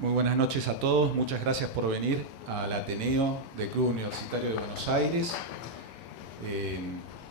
Muy buenas noches a todos, muchas gracias por venir al Ateneo del Club Universitario de Buenos Aires.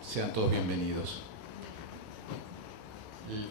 Sean todos bienvenidos.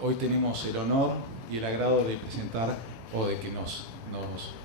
Hoy tenemos el honor y el agrado de presentar o de que nos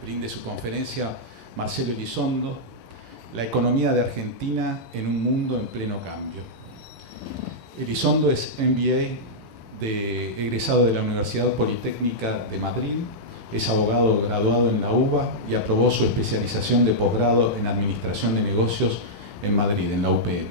brinde su conferencia Marcelo Elizondo, La economía de Argentina en un mundo en pleno cambio. Elizondo es MBA egresado de la Universidad Politécnica de Madrid. Es abogado graduado en la UBA y aprobó su especialización de posgrado en Administración de Negocios en Madrid, en la UPM.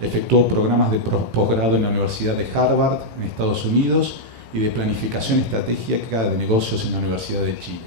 Efectuó programas de posgrado en la Universidad de Harvard, en Estados Unidos, y de Planificación Estratégica de Negocios en la Universidad de Chile.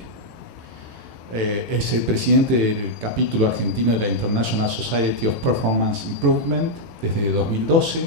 Es el presidente del capítulo argentino de la International Society of Performance Improvement desde 2012.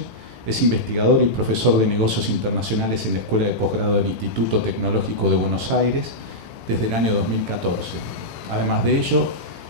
Es investigador y profesor de negocios internacionales en la Escuela de Posgrado del Instituto Tecnológico de Buenos Aires desde el año 2014. Además de ello,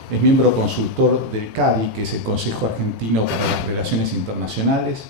es miembro consultor del CARI, que es el Consejo Argentino para las Relaciones Internacionales.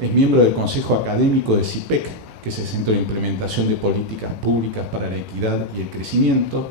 Es miembro del Consejo Académico de CIPEC, que es el Centro de Implementación de Políticas Públicas para la Equidad y el Crecimiento.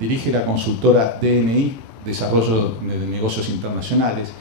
Dirige la consultora DNI, Desarrollo de Negocios Internacionales,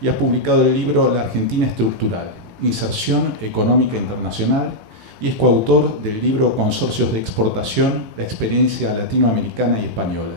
y ha publicado el libro La Argentina Estructural, Inserción Económica Internacional, y es coautor del libro Consorcios de Exportación, la experiencia latinoamericana y española,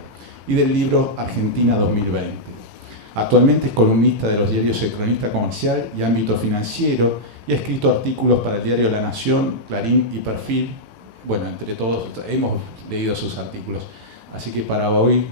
y del libro Argentina 2020. Actualmente es columnista de los diarios El Cronista Comercial y Ámbito Financiero, y ha escrito artículos para el diario La Nación, Clarín y Perfil. Bueno, entre todos hemos leído sus artículos. Así que para hoy,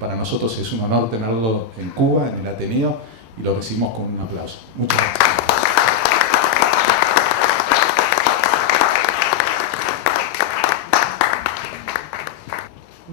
para nosotros es un honor tenerlo en Cuba, en el Ateneo, y lo recibimos con un aplauso. Muchas gracias.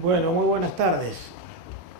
Bueno, muy buenas tardes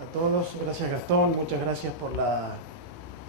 a todos. Gracias, Gastón. Muchas gracias por la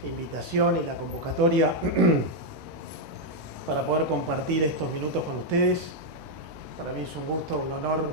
invitación y la convocatoria para poder compartir estos minutos con ustedes. Para mí es un gusto, un honor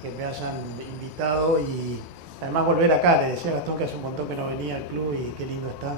que me hayan invitado y además volver acá. Le decía a Gastón que hace un montón que no venía al club y qué lindo está.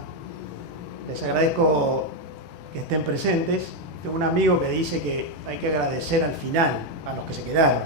Les agradezco que estén presentes. Tengo un amigo que dice que hay que agradecer al final a los que se quedaron.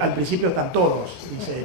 Al principio están todos, dice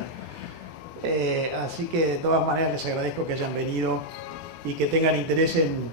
él. Así que de todas maneras les agradezco que hayan venido y que tengan interés en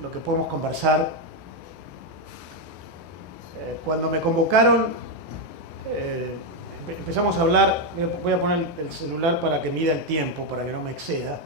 lo que podemos conversar. Cuando me convocaron, empezamos a hablar. Voy a poner el celular para que mida el tiempo, para que no me exceda.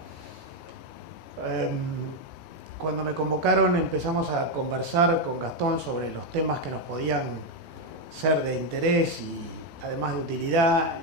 Cuando me convocaron empezamos a conversar con Gastón sobre los temas que nos podían ser de interés y además de utilidad.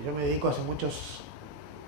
Y yo me dedico hace muchos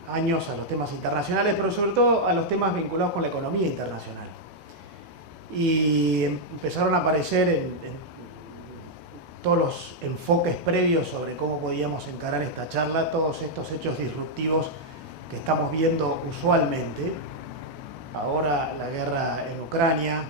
años a los temas internacionales, pero sobre todo a los temas vinculados con la economía internacional. Y empezaron a aparecer en todos los enfoques previos sobre cómo podíamos encarar esta charla, todos estos hechos disruptivos que estamos viendo usualmente. Ahora la guerra en Ucrania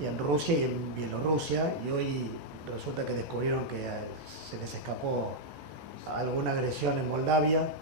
y en Rusia y en Bielorrusia, y hoy resulta que descubrieron que se les escapó alguna agresión en Moldavia.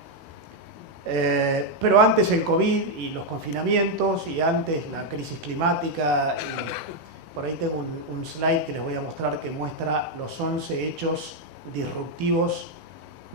Pero antes el COVID y los confinamientos, y antes la crisis climática. Y por ahí tengo un slide que les voy a mostrar que muestra los 11 hechos disruptivos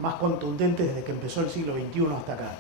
más contundentes desde que empezó el siglo XXI hasta acá.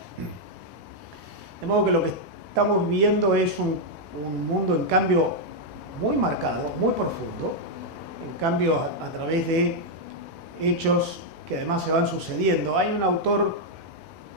De modo que lo que estamos viviendo es un mundo en cambio muy marcado, muy profundo, en cambio a través de hechos que además se van sucediendo. Hay un autor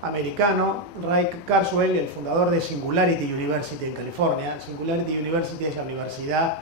americano, Ray Kurzweil, el fundador de Singularity University en California. Singularity University es la universidad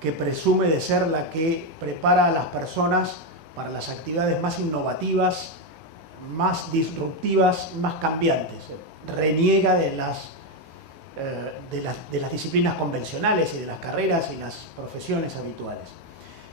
que presume de ser la que prepara a las personas para las actividades más innovativas, más disruptivas, más cambiantes. Reniega de las disciplinas convencionales y de las carreras y las profesiones habituales.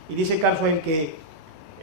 Y dice Kurzweil que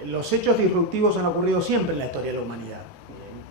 los hechos disruptivos han ocurrido siempre en la historia de la humanidad.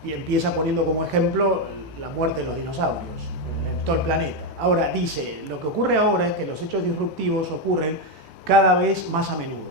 Y empieza poniendo como ejemplo la muerte de los dinosaurios en todo el planeta. Ahora dice, lo que ocurre ahora es que los hechos disruptivos ocurren cada vez más a menudo,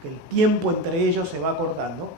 que el tiempo entre ellos se va acortando.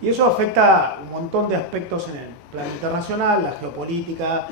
Y eso afecta un montón de aspectos en el plano internacional, la geopolítica,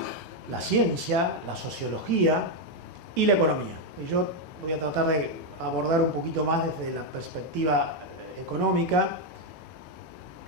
la ciencia, la sociología y la economía. Y yo voy a tratar de abordar un poquito más desde la perspectiva económica,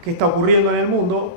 qué está ocurriendo en el mundo,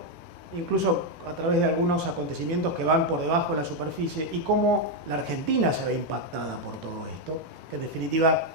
incluso a través de algunos acontecimientos que van por debajo de la superficie, y cómo la Argentina se ve impactada por todo esto, que en definitiva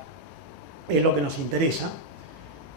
es lo que nos interesa.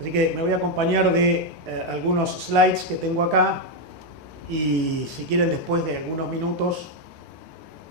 Así que me voy a acompañar de algunos slides que tengo acá, y si quieren después de algunos minutos,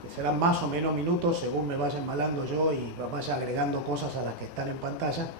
que serán más o menos minutos según me vaya embalando yo y vaya agregando cosas a las que están en pantalla,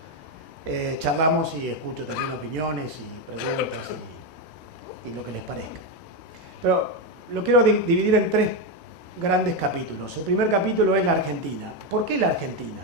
charlamos y escucho también opiniones y preguntas y lo que les parezca. Pero lo quiero dividir en tres grandes capítulos. El primer capítulo es la Argentina. ¿Por qué la Argentina?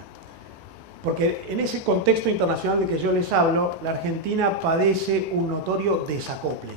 Porque en ese contexto internacional de que yo les hablo, la Argentina padece un notorio desacople.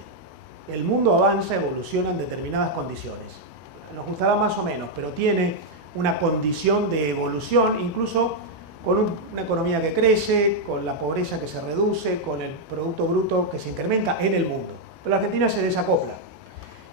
El mundo avanza, evoluciona en determinadas condiciones. Nos gustará más o menos, pero tiene una condición de evolución, incluso con una economía que crece, con la pobreza que se reduce, con el Producto Bruto que se incrementa en el mundo. Pero la Argentina se desacopla.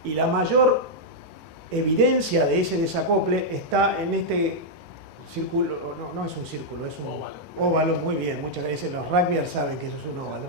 Y la mayor evidencia de ese desacople está en este círculo, no es un círculo, es un óvalo, muy bien, muchas veces los rugbyers saben que eso es un óvalo,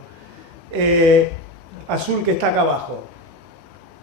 azul que está acá abajo.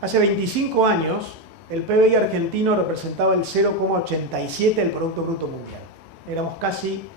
Hace 25 años el PBI argentino representaba el 0,87 del Producto Bruto Mundial. Éramos casi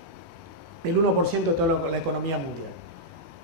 el 1% de toda la economía mundial.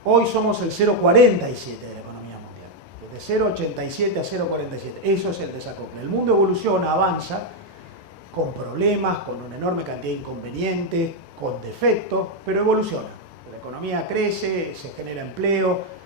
Hoy somos el 0,47 de la economía mundial. Desde 0,87 a 0,47. Eso es el desacople. El mundo evoluciona, avanza, con problemas, con una enorme cantidad de inconvenientes, con defectos, pero evoluciona. La economía crece, se genera empleo,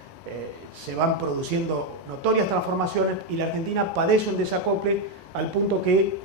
se van produciendo notorias transformaciones y la Argentina padece un desacople al punto que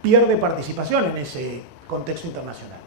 pierde participación en ese contexto internacional.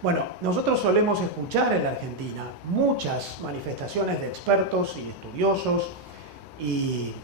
Bueno, nosotros solemos escuchar en la Argentina muchas manifestaciones de expertos y estudiosos y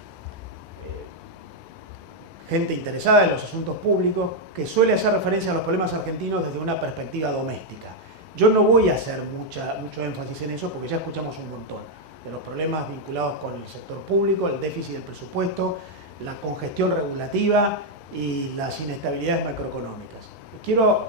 gente interesada en los asuntos públicos que suele hacer referencia a los problemas argentinos desde una perspectiva doméstica. Yo no voy a hacer mucho énfasis en eso porque ya escuchamos un montón de los problemas vinculados con el sector público, el déficit del presupuesto, la congestión regulativa y las inestabilidades macroeconómicas. Quiero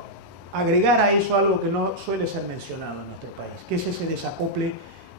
agregar a eso algo que no suele ser mencionado en nuestro país, que es ese desacople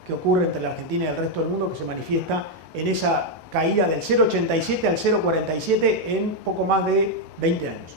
que ocurre entre la Argentina y el resto del mundo, que se manifiesta en esa caída del 0,87 al 0,47 en poco más de 20 años.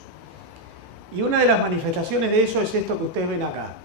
Y una de las manifestaciones de eso es esto que ustedes ven acá.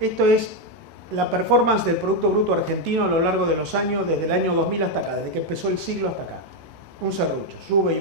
Esto es la performance del Producto Bruto argentino a lo largo de los años, desde el año 2000 hasta acá, desde que empezó el siglo hasta acá. Un serrucho, sube y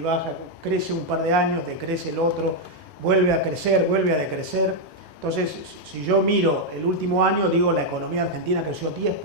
baja, crece un par de años, decrece el otro, vuelve a crecer, vuelve a decrecer. Entonces, si yo miro el último año, digo la economía argentina creció 10%.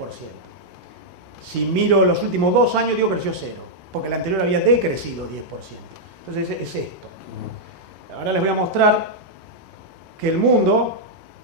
Si miro los últimos 2 años, digo creció 0%, porque el anterior había decrecido 10%. Entonces es esto. Ahora les voy a mostrar que el mundo,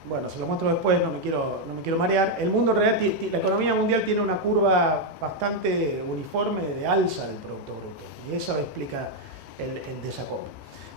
bueno, se lo muestro después, no me quiero marear, el mundo en realidad, la economía mundial tiene una curva bastante uniforme de alza del Producto Bruto, y eso explica el desacople.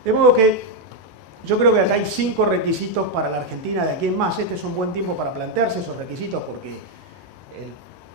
De modo que yo creo que acá hay 5 requisitos para la Argentina de aquí en más. Este es un buen tiempo para plantearse esos requisitos porque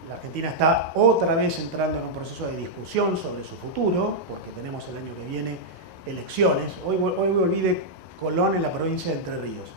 la Argentina está otra vez entrando en un proceso de discusión sobre su futuro, porque tenemos el año que viene elecciones. Hoy volví de Colón, en la provincia de Entre Ríos.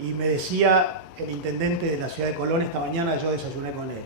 Y me decía el intendente de la ciudad de Colón esta mañana, yo desayuné con él.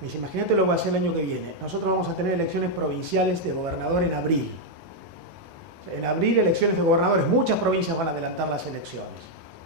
Me dice, imagínate lo que va a hacer el año que viene. Nosotros vamos a tener elecciones provinciales de gobernador en abril. En abril elecciones de gobernadores, muchas provincias van a adelantar las elecciones.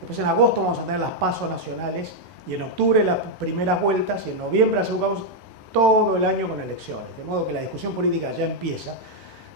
Después en agosto vamos a tener las PASO nacionales y en octubre las primeras vueltas y en noviembre aseguramos todo el año con elecciones. De modo que la discusión política ya empieza.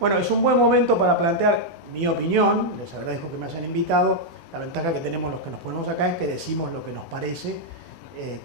Bueno, es un buen momento para plantear mi opinión, les agradezco que me hayan invitado. La ventaja que tenemos los que nos ponemos acá es que decimos lo que nos parece,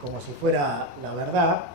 como si fuera la verdad.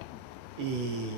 Y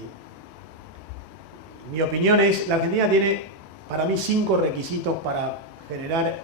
mi opinión es, la Argentina tiene para mí 5 requisitos para generar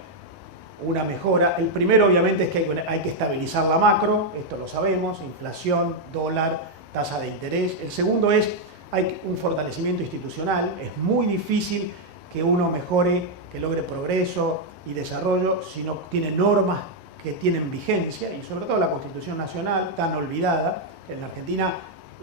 una mejora. El primero obviamente es que hay que estabilizar la macro, esto lo sabemos, inflación, dólar, tasa de interés. El segundo es, hay un fortalecimiento institucional, es muy difícil que uno mejore, que logre progreso y desarrollo si no tiene normas que tienen vigencia, y sobre todo la Constitución Nacional, tan olvidada. En la Argentina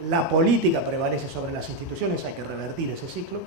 la política prevalece sobre las instituciones, hay que revertir ese ciclo.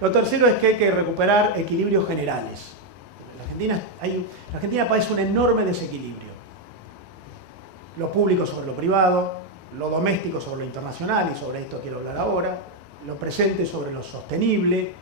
Lo tercero es que hay que recuperar equilibrios generales. La Argentina padece un enorme desequilibrio. Lo público sobre lo privado, lo doméstico sobre lo internacional, y sobre esto quiero hablar ahora, lo presente sobre lo sostenible,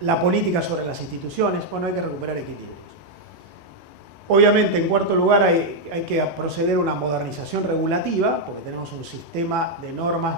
la política sobre las instituciones. Bueno, hay que recuperar equilibrios. Obviamente, en cuarto lugar, hay que proceder a una modernización regulativa, porque tenemos un sistema de normas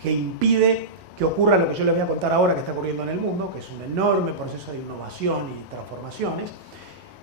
que impide que ocurra lo que yo les voy a contar ahora que está ocurriendo en el mundo, que es un enorme proceso de innovación y transformaciones.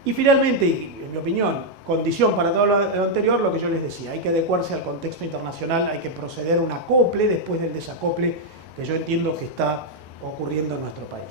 Y finalmente, en mi opinión, condición para todo lo anterior, lo que yo les decía, hay que adecuarse al contexto internacional, hay que proceder a un acople después del desacople que yo entiendo que está ocurriendo en nuestro país.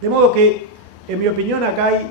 De modo que, en mi opinión, acá hay,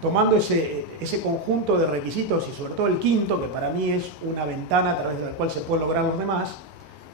tomando ese conjunto de requisitos y sobre todo el quinto, que para mí es una ventana a través de la cual se pueden lograr los demás,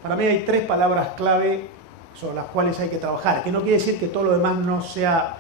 para mí hay tres palabras clave sobre las cuales hay que trabajar, que no quiere decir que todo lo demás no sea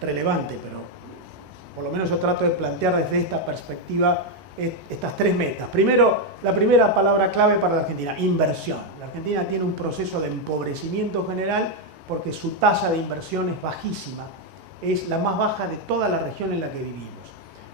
relevante, pero por lo menos yo trato de plantear desde esta perspectiva estas tres metas. Primero, la primera palabra clave para la Argentina, inversión. La Argentina tiene un proceso de empobrecimiento general porque su tasa de inversión es bajísima, es la más baja de toda la región en la que vivimos.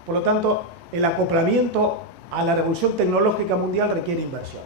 Por lo tanto, el acoplamiento a la revolución tecnológica mundial requiere inversión.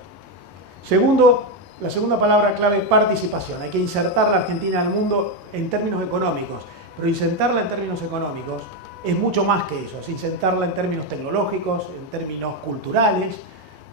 Segundo, la segunda palabra clave, participación. Hay que insertar la Argentina al mundo en términos económicos, pero insertarla en términos económicos es mucho más que eso, es insertarla en términos tecnológicos, en términos culturales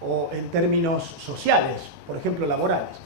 o en términos sociales, por ejemplo laborales.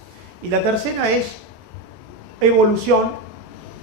Y la tercera es evolución,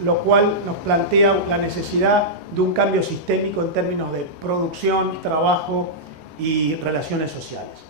lo cual nos plantea la necesidad de un cambio sistémico en términos de producción, trabajo y relaciones sociales.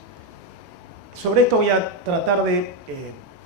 Sobre esto voy a tratar de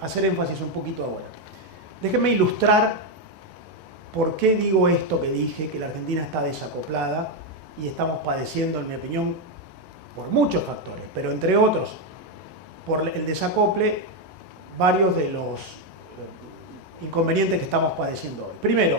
hacer énfasis un poquito ahora. Déjenme ilustrar por qué digo esto que dije, que la Argentina está desacoplada y estamos padeciendo, en mi opinión, por muchos factores, pero entre otros, por el desacople, varios de los inconvenientes que estamos padeciendo hoy. Primero,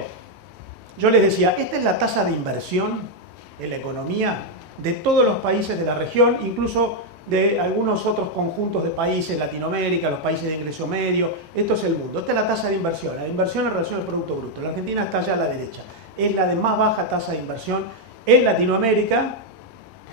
yo les decía, esta es la tasa de inversión en la economía de todos los países de la región, incluso de algunos otros conjuntos de países, Latinoamérica, los países de ingreso medio. Esto es el mundo. Esta es la tasa de inversión, la inversión en relación al Producto Bruto. La Argentina está allá a la derecha. Es la de más baja tasa de inversión en Latinoamérica,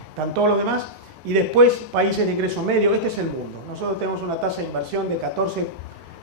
están todos los demás, y después países de ingreso medio. Este es el mundo. Nosotros tenemos una tasa de inversión de 14%.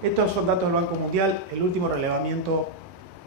Estos son datos del Banco Mundial, el último relevamiento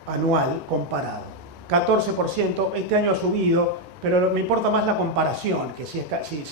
anual comparado. 14%, este año ha subido, pero me importa más la comparación, que si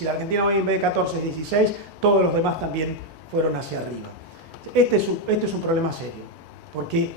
la Argentina hoy en vez de 14 es 16, todos los demás también fueron hacia arriba. Este es un problema serio, porque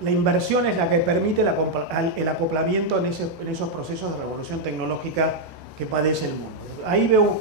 la inversión es la que permite el acoplamiento en esos procesos de revolución tecnológica que padece el mundo. Ahí veo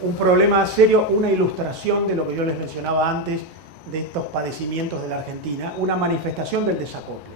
un problema serio, una ilustración de lo que yo les mencionaba antes, de estos padecimientos de la Argentina, una manifestación del desacople.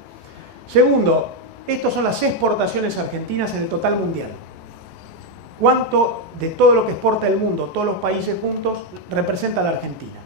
Segundo, estas son las exportaciones argentinas en el total mundial. ¿Cuánto de todo lo que exporta el mundo, todos los países juntos, representa la Argentina?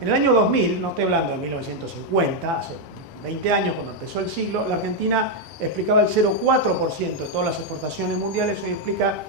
En el año 2000, no estoy hablando de 1950, hace 20 años cuando empezó el siglo, la Argentina explicaba el 0,4% de todas las exportaciones mundiales, hoy explica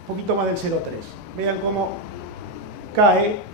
un poquito más del 0,3%. Vean cómo cae.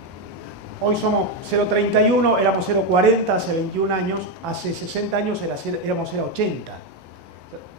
Hoy somos 0,31, éramos 0,40 hace 21 años, hace 60 años éramos 0,80.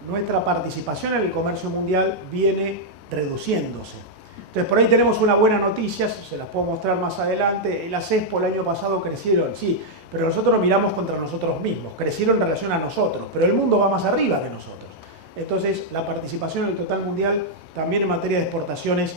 Nuestra participación en el comercio mundial viene reduciéndose. Entonces, por ahí tenemos una buena noticia, se las puedo mostrar más adelante. Las Expo el año pasado crecieron, sí, pero nosotros nos miramos contra nosotros mismos, crecieron en relación a nosotros, pero el mundo va más arriba que nosotros. Entonces, la participación en el total mundial, también en materia de exportaciones,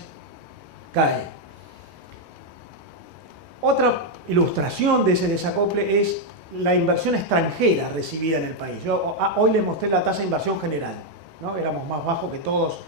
cae. Otra ilustración de ese desacople es la inversión extranjera recibida en el país. Yo hoy les mostré la tasa de inversión general, ¿no? Éramos más bajos que todos,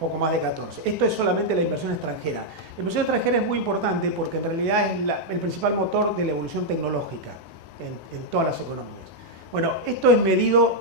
poco más de 14. Esto es solamente la inversión extranjera. La inversión extranjera es muy importante porque en realidad es el principal motor de la evolución tecnológica en todas las economías. Bueno, esto es medido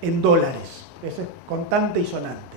en dólares, eso es contante y sonante.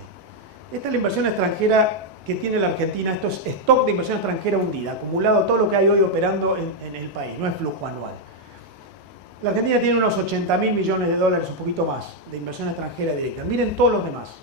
Esta es la inversión extranjera que tiene la Argentina, esto es stock de inversión extranjera hundida, acumulado todo lo que hay hoy operando en el país, no es flujo anual. La Argentina tiene unos 80.000 millones de dólares, un poquito más, de inversión extranjera directa. Miren todos los demás.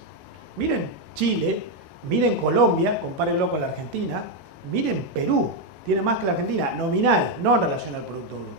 Miren Chile, miren Colombia, compárenlo con la Argentina, miren Perú, tiene más que la Argentina, nominal, no en relación al Producto Bruto.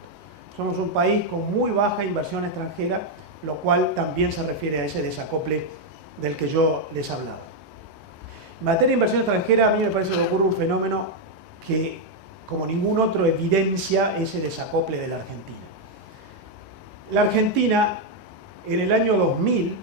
Somos un país con muy baja inversión extranjera, lo cual también se refiere a ese desacople del que yo les hablaba. En materia de inversión extranjera, a mí me parece que ocurre un fenómeno que, como ningún otro, evidencia ese desacople de la Argentina. La Argentina en el año 2000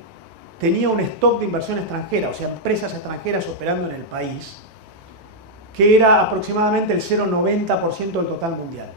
tenía un stock de inversión extranjera, o sea, empresas extranjeras operando en el país, que era aproximadamente el 0,90% del total mundial.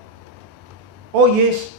Hoy es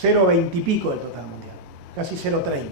0,20 y pico del total mundial, casi 0,30.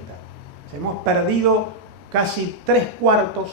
Hemos perdido casi 3/4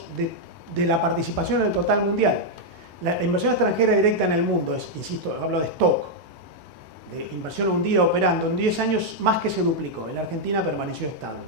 de la participación en el total mundial. La inversión extranjera directa en el mundo, insisto, hablo de stock, de inversión hundida operando, en 10 años más que se duplicó. En la Argentina permaneció estable.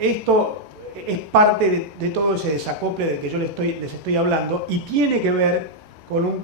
Esto es parte de todo ese desacople del que yo les estoy hablando y tiene que ver con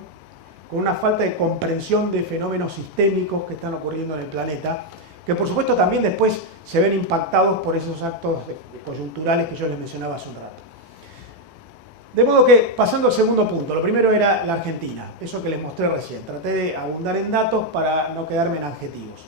una falta de comprensión de fenómenos sistémicos que están ocurriendo en el planeta, que por supuesto también después se ven impactados por esos actos coyunturales que yo les mencionaba hace un rato. De modo que, pasando al segundo punto, lo primero era la Argentina, eso que les mostré recién. Traté de abundar en datos para no quedarme en adjetivos.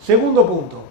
Segundo punto,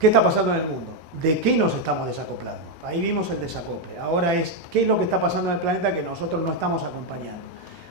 ¿qué está pasando en el mundo? ¿De qué nos estamos desacoplando? Ahí vimos el desacople. Ahora es, ¿qué es lo que está pasando en el planeta que nosotros no estamos acompañando?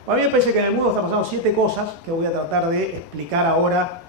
A mí me parece que en el mundo están pasando 7 cosas que voy a tratar de explicar ahora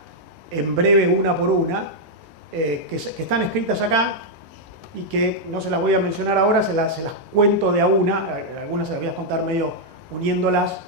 en breve una por una, que están escritas acá y que no se las voy a mencionar ahora, se las cuento de a una, algunas se las voy a contar medio uniéndolas,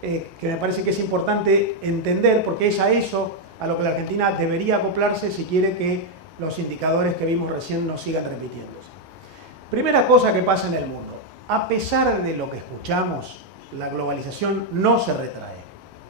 que me parece que es importante entender porque es a eso a lo que la Argentina debería acoplarse si quiere que los indicadores que vimos recién no sigan repitiéndose. Primera cosa que pasa en el mundo, a pesar de lo que escuchamos, la globalización no se retrae,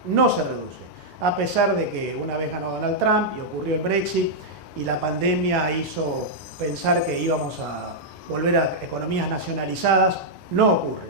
no se reduce. A pesar de que una vez ganó Donald Trump y ocurrió el Brexit y la pandemia hizo pensar que íbamos a volver a economías nacionalizadas, no ocurre.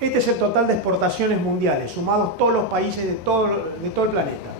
Este es el total de exportaciones mundiales, sumados todos los países de todo el planeta.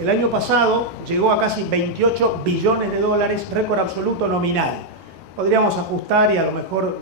El año pasado llegó a casi 28 billones de dólares, récord absoluto nominal. Podríamos ajustar y a lo mejor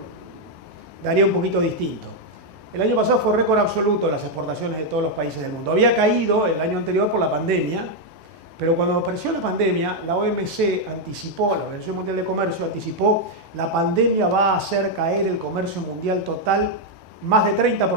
daría un poquito distinto. El año pasado fue récord absoluto las exportaciones de todos los países del mundo. Había caído el año anterior por la pandemia, pero cuando apareció la pandemia, la OMC anticipó, la Organización Mundial de Comercio anticipó, la pandemia va a hacer caer el comercio mundial total más de 30%,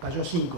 cayó 5%.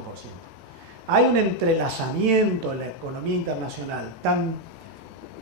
Hay un entrelazamiento en la economía internacional tan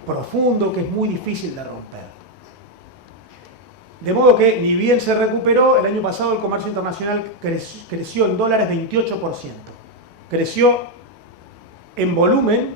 profundo que es muy difícil de romper. De modo que, ni bien se recuperó, el año pasado el comercio internacional creció en dólares 28%. Creció en volumen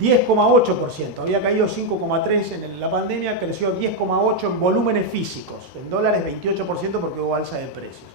10,8%. Había caído 5,3% en la pandemia, creció 10,8% en volúmenes físicos. En dólares 28% porque hubo alza de precios.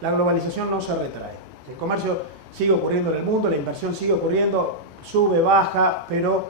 La globalización no se retrae. El comercio sigue ocurriendo en el mundo, la inversión sigue ocurriendo, sube, baja, pero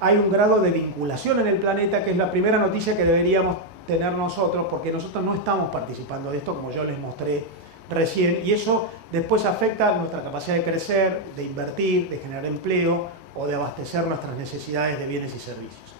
hay un grado de vinculación en el planeta que es la primera noticia que deberíamos tener nosotros, porque nosotros no estamos participando de esto, como yo les mostré recién, y eso después afecta nuestra capacidad de crecer, de invertir, de generar empleo o de abastecer nuestras necesidades de bienes y servicios.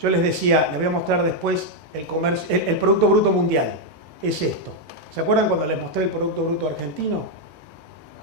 Yo les decía, les voy a mostrar después el Producto Bruto Mundial, es esto. ¿Se acuerdan cuando les mostré el Producto Bruto argentino?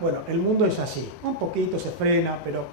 Bueno, el mundo es así, un poquito se frena, pero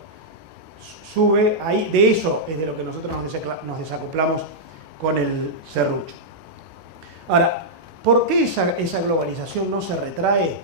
sube, ahí, de eso es de lo que nosotros nos desacoplamos con el serrucho. Ahora, ¿por qué esa globalización no se retrae?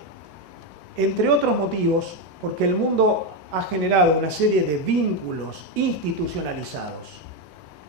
Entre otros motivos, porque el mundo ha generado una serie de vínculos institucionalizados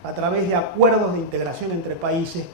a través de acuerdos de integración entre países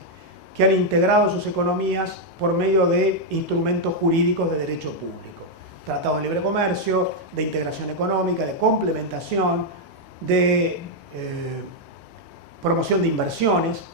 que han integrado sus economías por medio de instrumentos jurídicos de derecho público. Tratados de libre comercio, de integración económica, de complementación, de promoción de inversiones.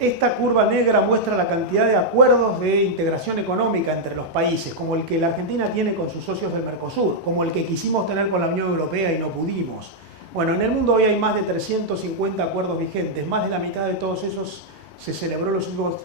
Esta curva negra muestra la cantidad de acuerdos de integración económica entre los países, como el que la Argentina tiene con sus socios del Mercosur, como el que quisimos tener con la Unión Europea y no pudimos. Bueno, en el mundo hoy hay más de 350 acuerdos vigentes, más de la mitad de todos esos se celebró en los últimos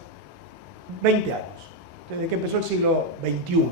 20 años, desde que empezó el siglo XXI.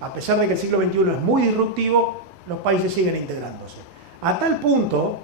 A pesar de que el siglo XXI es muy disruptivo, los países siguen integrándose. A tal punto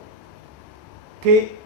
que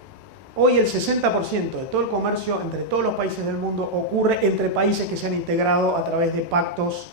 hoy el 60% de todo el comercio entre todos los países del mundo ocurre entre países que se han integrado a través de pactos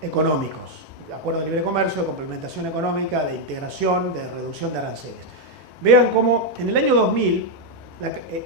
económicos, de acuerdo de libre comercio, de complementación económica, de integración, de reducción de aranceles. Vean cómo en el año 2000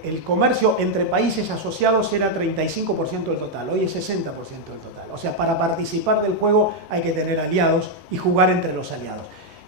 el comercio entre países asociados era 35% del total, hoy es 60% del total. O sea, para participar del juego hay que tener aliados y jugar entre los aliados.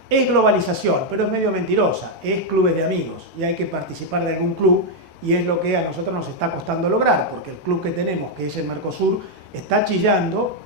Es globalización, pero es medio mentirosa, es clubes de amigos y hay que participar de algún club y es lo que a nosotros nos está costando lograr, porque el club que tenemos, que es el Mercosur, está chillando,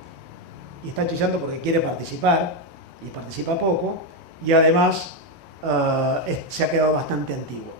y está chillando porque quiere participar, y participa poco, y además se ha quedado bastante antiguo.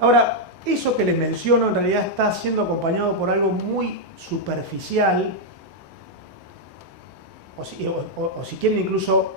Ahora, eso que les menciono en realidad está siendo acompañado por algo muy superficial, o si quieren incluso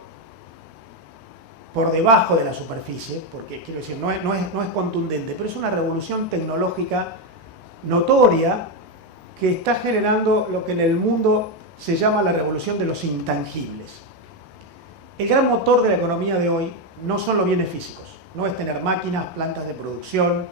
por debajo de la superficie, porque quiero decir, no es contundente, pero es una revolución tecnológica notoria que está generando lo que en el mundo se llama la revolución de los intangibles. El gran motor de la economía de hoy no son los bienes físicos, no es tener máquinas, plantas de producción,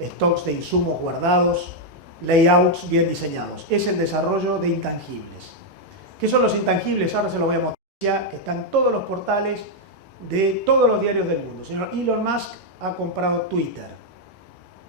stocks de insumos guardados, layouts bien diseñados, es el desarrollo de intangibles. ¿Qué son los intangibles? Ahora se los voy a mostrar, que están en todos los portales de todos los diarios del mundo. El señor Elon Musk ha comprado Twitter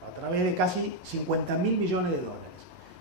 a través de casi 50.000 millones de dólares.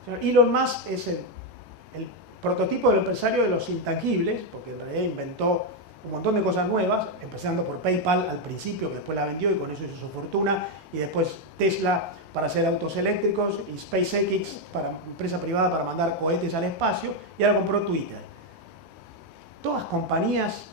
El señor Elon Musk es el prototipo del empresario de los intangibles, porque en realidad inventó un montón de cosas nuevas, empezando por PayPal al principio, que después la vendió y con eso hizo su fortuna, y después Tesla para hacer autos eléctricos, y SpaceX, para empresa privada para mandar cohetes al espacio, y ahora compró Twitter. Todas compañías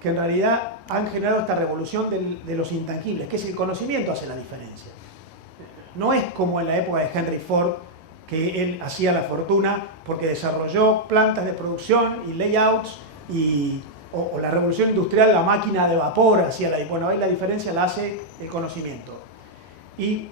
que en realidad han generado esta revolución de los intangibles, que es el conocimiento hace la diferencia. No es como en la época de Henry Ford, que él hacía la fortuna porque desarrolló plantas de producción y layouts, o la revolución industrial, la máquina de vapor hacía bueno, ahí la diferencia la hace el conocimiento. Y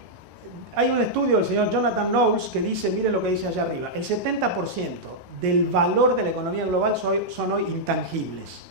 hay un estudio del señor Jonathan Knowles que dice, miren lo que dice allá arriba, el 70% del valor de la economía global son hoy intangibles.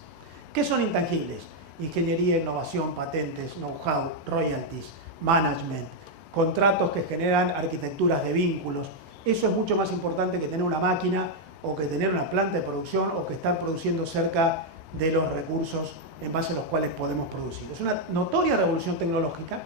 ¿Qué son intangibles? Ingeniería, innovación, patentes, know-how, royalties, management, contratos que generan arquitecturas de vínculos. Eso es mucho más importante que tener una máquina o que tener una planta de producción o que estar produciendo cerca de los recursos en base a los cuales podemos producir. Es una notoria revolución tecnológica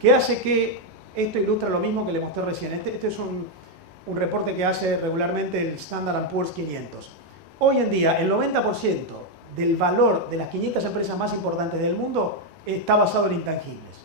que hace que, esto ilustra lo mismo que le mostré recién, este es un reporte que hace regularmente el Standard & Poor's 500. Hoy en día el 90% del valor de las 500 empresas más importantes del mundo está basado en intangibles,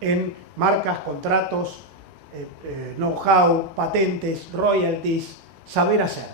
en marcas, contratos, know-how, patentes, royalties, saber hacer,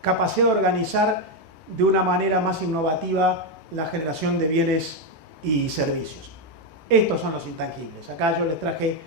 capacidad de organizar de una manera más innovativa la generación de bienes y servicios. Estos son los intangibles. Acá yo les traje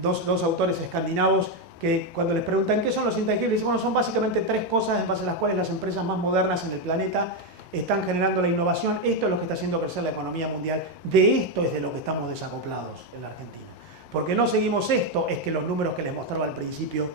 dos autores escandinavos que cuando les preguntan qué son los intangibles, dicen, bueno, son básicamente tres cosas en base a las cuales las empresas más modernas en el planeta están generando la innovación. Esto es lo que está haciendo crecer la economía mundial. De esto es de lo que estamos desacoplados en la Argentina. Porque no seguimos esto, es que los números que les mostraba al principio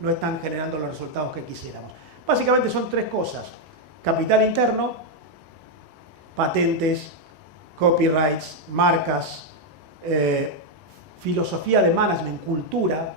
no están generando los resultados que quisiéramos. Básicamente son tres cosas: capital interno, patentes, copyrights, marcas, filosofía de management, cultura.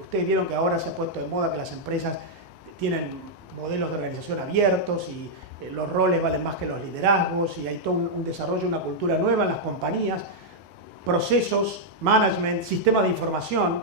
Ustedes vieron que ahora se ha puesto de moda que las empresas tienen modelos de organización abiertos y los roles valen más que los liderazgos y hay todo un desarrollo, una cultura nueva en las compañías, procesos, management, sistema de información,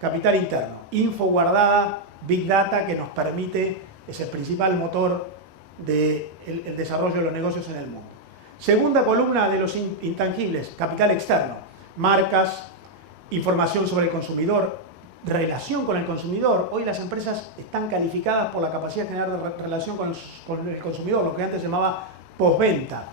capital interno, info guardada, big data que nos permite, es el principal motor del desarrollo de los negocios en el mundo. Segunda columna de los intangibles, capital externo, marcas, información sobre el consumidor, relación con el consumidor. Hoy las empresas están calificadas por la capacidad de generar relación con el consumidor, lo que antes se llamaba postventa.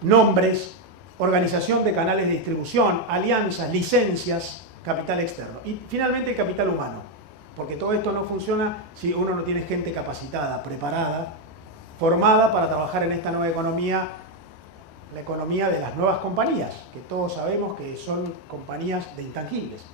Nombres, organización de canales de distribución, alianzas, licencias, capital externo. Y finalmente el capital humano, porque todo esto no funciona si uno no tiene gente capacitada, preparada, formada para trabajar en esta nueva economía, la economía de las nuevas compañías, que todos sabemos que son compañías de intangibles.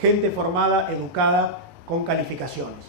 Gente formada, educada, con calificaciones.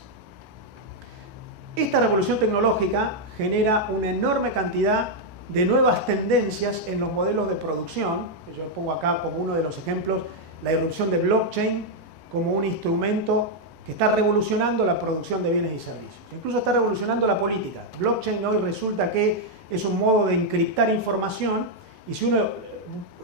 Esta revolución tecnológica genera una enorme cantidad de nuevas tendencias en los modelos de producción. Yo pongo acá como uno de los ejemplos la irrupción de blockchain como un instrumento que está revolucionando la producción de bienes y servicios. Incluso está revolucionando la política. Blockchain hoy resulta que es un modo de encriptar información y si uno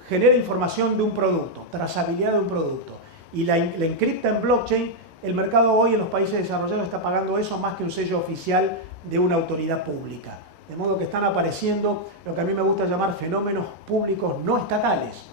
genera información de un producto, trazabilidad de un producto, y la encripta en blockchain, el mercado hoy en los países desarrollados está pagando eso más que un sello oficial de una autoridad pública. De modo que están apareciendo lo que a mí me gusta llamar fenómenos públicos no estatales,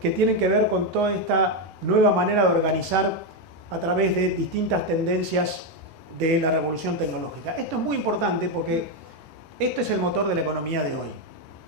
que tienen que ver con toda esta nueva manera de organizar a través de distintas tendencias de la revolución tecnológica. Esto es muy importante porque esto es el motor de la economía de hoy.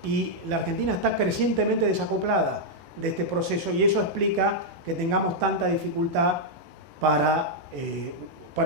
Y la Argentina está crecientemente desacoplada de este proceso y eso explica que tengamos tanta dificultad para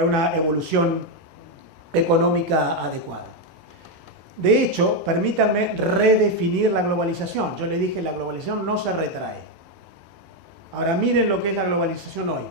una evolución económica adecuada. De hecho, permítanme redefinir la globalización. Yo le dije, la globalización no se retrae. Ahora miren lo que es la globalización hoy.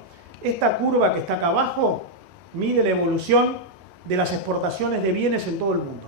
Esta curva que está acá abajo mide la evolución de las exportaciones de bienes en todo el mundo.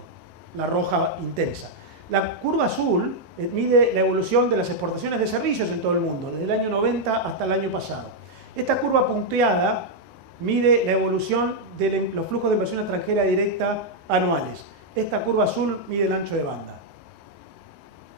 La roja intensa. La curva azul mide la evolución de las exportaciones de servicios en todo el mundo, desde el año 90 hasta el año pasado. Esta curva punteada mide la evolución de los flujos de inversión extranjera directa anuales. Esta curva azul mide el ancho de banda.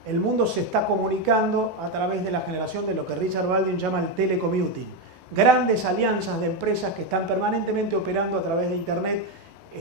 El mundo se está comunicando a través de la generación de lo que Richard Baldwin llama el telecommuting. Grandes alianzas de empresas que están permanentemente operando a través de Internet,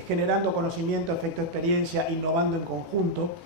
generando conocimiento, efecto, experiencia, innovando en conjunto.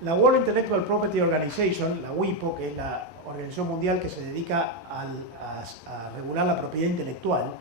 La World Intellectual Property Organization, la WIPO, que es la organización mundial que se dedica a regular la propiedad intelectual,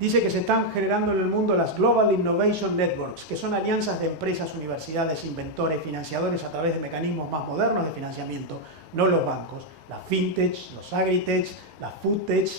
dice que se están generando en el mundo las Global Innovation Networks, que son alianzas de empresas, universidades, inventores, financiadores a través de mecanismos más modernos de financiamiento, no los bancos, las fintech, los agritech, las foodtech,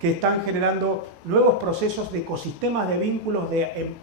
que están generando nuevos procesos de ecosistemas de vínculos de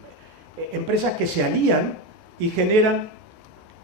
empresas que se alían y generan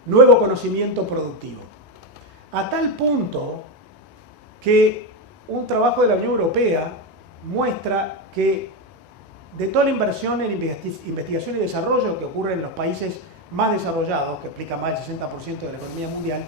nuevo conocimiento productivo. A tal punto que un trabajo de la Unión Europea muestra que de toda la inversión en investigación y desarrollo que ocurre en los países más desarrollados, que explica más del 60% de la economía mundial,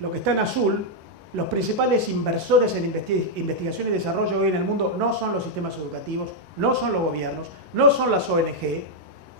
lo que está en azul, los principales inversores en investigación y desarrollo hoy en el mundo no son los sistemas educativos, no son los gobiernos, no son las ONG,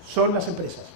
son las empresas.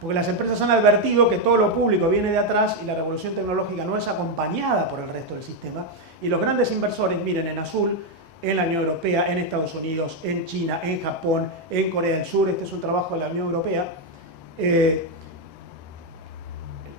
Porque las empresas han advertido que todo lo público viene de atrás y la revolución tecnológica no es acompañada por el resto del sistema. Y los grandes inversores, miren, en azul, en la Unión Europea, en Estados Unidos, en China, en Japón, en Corea del Sur, este es un trabajo de la Unión Europea,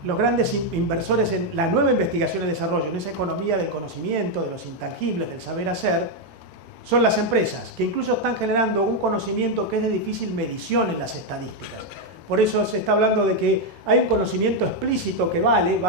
los grandes inversores en la nueva investigación y desarrollo, en esa economía del conocimiento, de los intangibles, del saber hacer, son las empresas, que incluso están generando un conocimiento que es de difícil medición en las estadísticas. Por eso se está hablando de que hay un conocimiento explícito que vale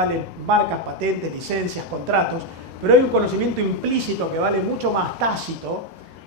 marcas, patentes, licencias, contratos, pero hay un conocimiento implícito que vale mucho más tácito,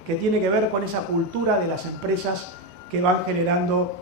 que tiene que ver con esa cultura de las empresas que van generando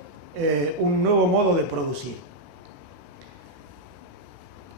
un nuevo modo de producir.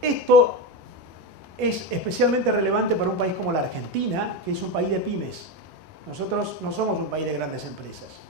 Esto es especialmente relevante para un país como la Argentina, que es un país de pymes. Nosotros no somos un país de grandes empresas.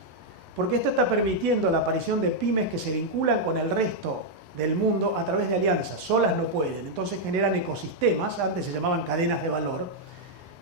Porque esto está permitiendo la aparición de pymes que se vinculan con el resto del mundo a través de alianzas. Solas no pueden. Entonces generan ecosistemas, antes se llamaban cadenas de valor.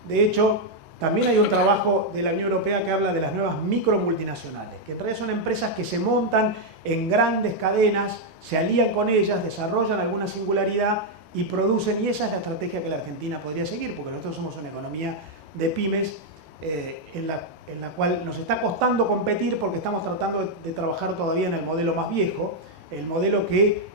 De hecho, también hay un trabajo de la Unión Europea que habla de las nuevas micromultinacionales, que en realidad son empresas que se montan en grandes cadenas, se alían con ellas, desarrollan alguna singularidad y producen, y esa es la estrategia que la Argentina podría seguir, porque nosotros somos una economía de pymes en la cual nos está costando competir porque estamos tratando de trabajar todavía en el modelo más viejo, el modelo que,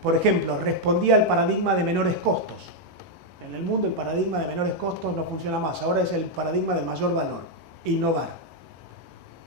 por ejemplo, respondía al paradigma de menores costos. En el mundo el paradigma de menores costos no funciona más, ahora es el paradigma de mayor valor, innovar,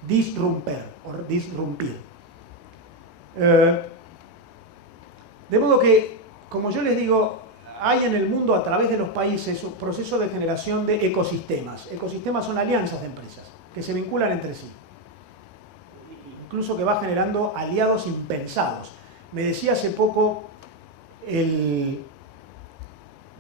disrumpir. De modo que, como yo les digo, hay en el mundo a través de los países un proceso de generación de ecosistemas. Ecosistemas son alianzas de empresas que se vinculan entre sí, incluso que va generando aliados impensados. Me decía hace poco el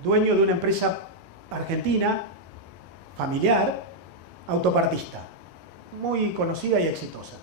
dueño de una empresa argentina, familiar, autopartista, muy conocida y exitosa.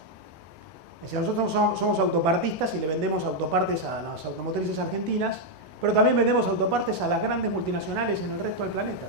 Decía, nosotros somos autopartistas y le vendemos autopartes a las automotrices argentinas, pero también vendemos autopartes a las grandes multinacionales en el resto del planeta.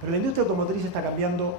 Pero la industria automotriz está cambiando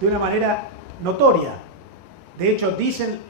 de una manera notoria. De hecho, dicen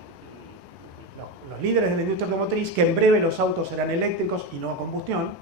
los líderes de la industria automotriz que en breve los autos serán eléctricos y no a combustión,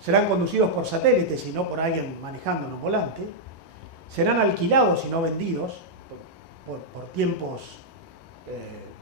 serán conducidos por satélites y no por alguien manejando en un volante, serán alquilados y no vendidos por tiempos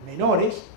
menores,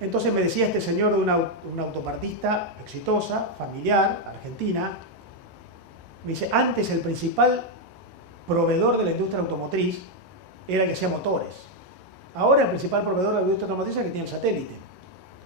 Entonces me decía este señor de una autopartista exitosa, familiar, argentina, me dice, antes el principal proveedor de la industria automotriz era el que hacía motores. Ahora el principal proveedor de la industria automotriz es el que tiene el satélite.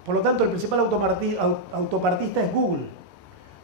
Por lo tanto, el principal autopartista es Google.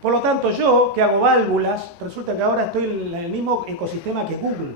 Por lo tanto, yo, que hago válvulas, resulta que ahora estoy en el mismo ecosistema que Google.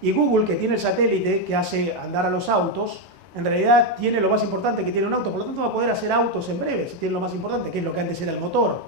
Y Google, que tiene el satélite que hace andar a los autos, en realidad tiene lo más importante que tiene un auto. Por lo tanto, va a poder hacer autos en breve, si tiene lo más importante, que es lo que antes era el motor.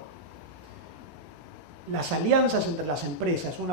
Las alianzas entre las empresas, un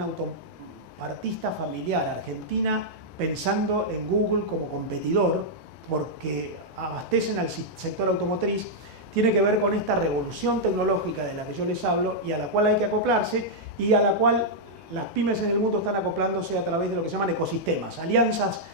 autopartista familiar argentina pensando en Google como competidor, porque abastecen al sector automotriz, tiene que ver con esta revolución tecnológica de la que yo les hablo y a la cual hay que acoplarse y a la cual las pymes en el mundo están acoplándose a través de lo que se llaman ecosistemas, alianzas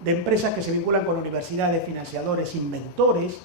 de empresas que se vinculan con universidades, financiadores, inventores,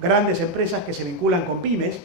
grandes empresas que se vinculan con pymes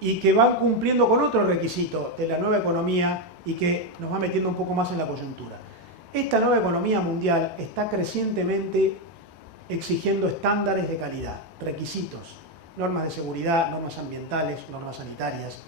y que van cumpliendo con otro requisito de la nueva economía y que nos va metiendo un poco más en la coyuntura. Esta nueva economía mundial está crecientemente exigiendo estándares de calidad, requisitos, normas de seguridad, normas ambientales, normas sanitarias,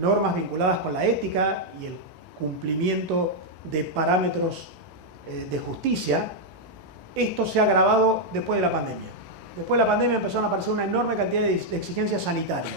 normas vinculadas con la ética y el cumplimiento de parámetros de justicia. Esto se ha agravado después de la pandemia. Después de la pandemia empezaron a aparecer una enorme cantidad de exigencias sanitarias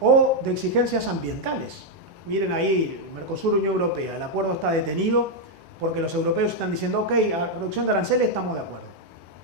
o de exigencias ambientales. Miren ahí, Mercosur-Unión Europea, el acuerdo está detenido porque los europeos están diciendo, ok, a reducción de aranceles estamos de acuerdo,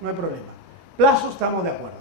no hay problema. Plazos estamos de acuerdo.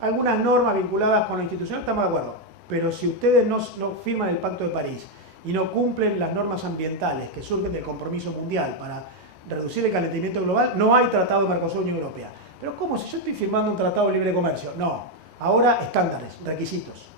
Algunas normas vinculadas con la institución estamos de acuerdo. Pero si ustedes no firman el Pacto de París y no cumplen las normas ambientales que surgen del compromiso mundial para reducir el calentamiento global, no hay tratado de Mercosur-Unión Europea. Pero ¿cómo? Si yo estoy firmando un tratado de libre comercio. No. Ahora estándares, requisitos.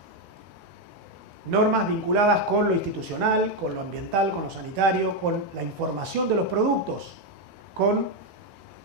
Normas vinculadas con lo institucional, con lo ambiental, con lo sanitario, con la información de los productos, con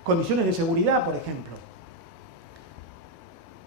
condiciones de seguridad, por ejemplo.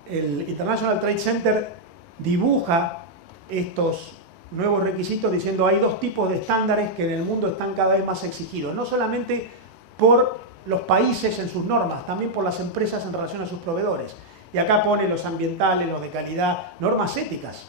El International Trade Center dibuja estos nuevos requisitos diciendo hay dos tipos de estándares que en el mundo están cada vez más exigidos, no solamente por los países en sus normas, también por las empresas en relación a sus proveedores. Y acá pone los ambientales, los de calidad, normas éticas.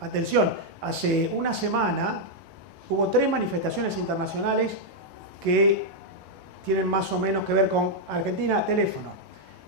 Atención, hace una semana hubo 3 manifestaciones internacionales que tienen más o menos que ver con Argentina, teléfono.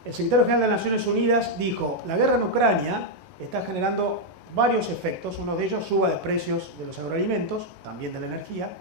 El secretario general de las Naciones Unidas dijo, la guerra en Ucrania está generando varios efectos, uno de ellos suba de precios de los agroalimentos, también de la energía.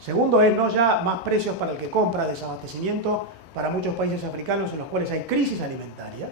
Segundo es no ya más precios para el que compra, desabastecimiento para muchos países africanos en los cuales hay crisis alimentaria.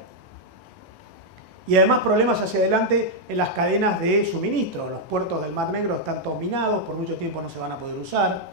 Y además problemas hacia adelante en las cadenas de suministro. Los puertos del Mar Negro están todos minados, por mucho tiempo no se van a poder usar.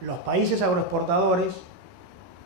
Los países agroexportadores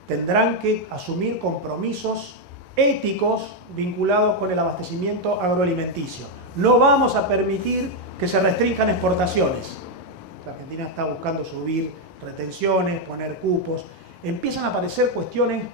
tendrán que asumir compromisos éticos vinculados con el abastecimiento agroalimenticio. No vamos a permitir que se restrinjan exportaciones. La Argentina está buscando subir retenciones, poner cupos. Empiezan a aparecer cuestiones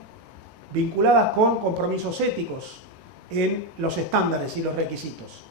vinculadas con compromisos éticos en los estándares y los requisitos.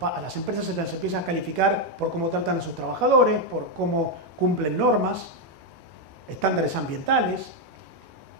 A las empresas se las empiezan a calificar por cómo tratan a sus trabajadores, por cómo cumplen normas, estándares ambientales,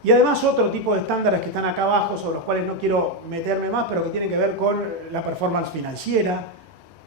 y además otro tipo de estándares que están acá abajo, sobre los cuales no quiero meterme más, pero que tienen que ver con la performance financiera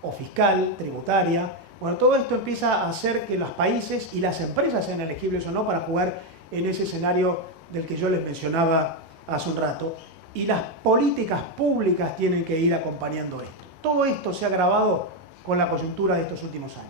o fiscal, tributaria. Bueno, todo esto empieza a hacer que los países y las empresas sean elegibles o no para jugar en ese escenario del que yo les mencionaba hace un rato, y las políticas públicas tienen que ir acompañando esto. Todo esto se ha agravado con la coyuntura de estos últimos años.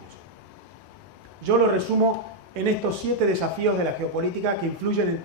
Yo lo resumo en estos 7 desafíos de la geopolítica que influyen en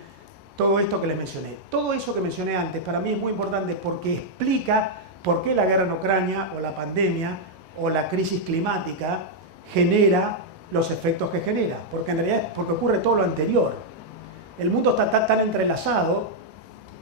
todo esto que les mencioné. Todo eso que mencioné antes para mí es muy importante porque explica por qué la guerra en Ucrania o la pandemia o la crisis climática genera los efectos que genera, porque en realidad porque ocurre todo lo anterior. El mundo está tan entrelazado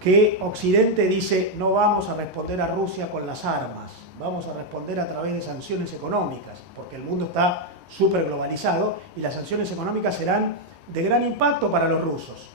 que Occidente dice no vamos a responder a Rusia con las armas, vamos a responder a través de sanciones económicas, porque el mundo está súper globalizado y las sanciones económicas serán de gran impacto para los rusos.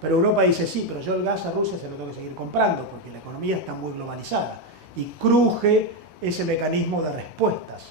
Pero Europa dice sí, pero yo el gas a Rusia se lo tengo que seguir comprando porque la economía está muy globalizada y cruje ese mecanismo de respuestas.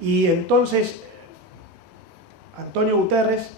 Y entonces Antonio Guterres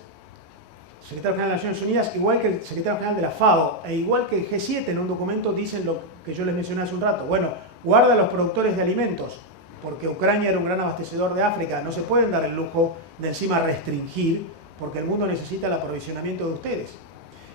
secretario general de las Naciones Unidas, igual que el secretario general de la FAO, e igual que el G7 en un documento dicen lo que yo les mencioné hace un rato. Bueno, guarda a los productores de alimentos, porque Ucrania era un gran abastecedor de África. No se pueden dar el lujo de encima restringir, porque el mundo necesita el aprovisionamiento de ustedes.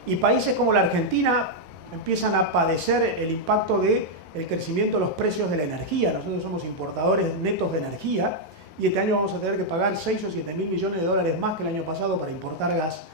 Y países como la Argentina empiezan a padecer el impacto del crecimiento de los precios de la energía. Nosotros somos importadores netos de energía y este año vamos a tener que pagar 6 o 7 mil millones de dólares más que el año pasado para importar gas,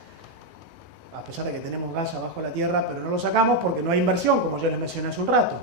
a pesar de que tenemos gas abajo de la tierra, pero no lo sacamos porque no hay inversión, como yo les mencioné hace un rato.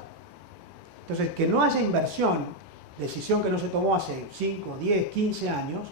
Entonces, que no haya inversión, decisión que no se tomó hace 5, 10, 15 años,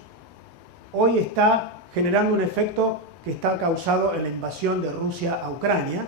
hoy está generando un efecto que está causado en la invasión de Rusia a Ucrania.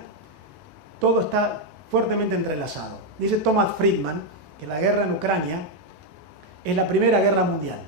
Todo está fuertemente entrelazado. Dice Thomas Friedman que la guerra en Ucrania es la primera guerra mundial.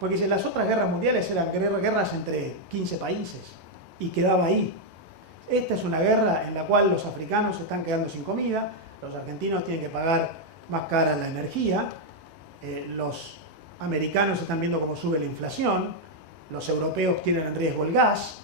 Porque dice, las otras guerras mundiales eran guerras entre 15 países y quedaba ahí. Esta es una guerra en la cual los africanos se están quedando sin comida, los argentinos tienen que pagar más cara la energía, los americanos están viendo cómo sube la inflación, los europeos tienen en riesgo el gas,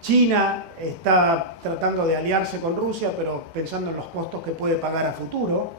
China está tratando de aliarse con Rusia, pero pensando en los costos que puede pagar a futuro.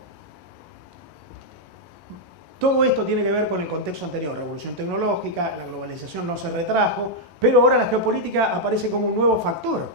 Todo esto tiene que ver con el contexto anterior, revolución tecnológica, la globalización no se retrajo, pero ahora la geopolítica aparece como un nuevo factor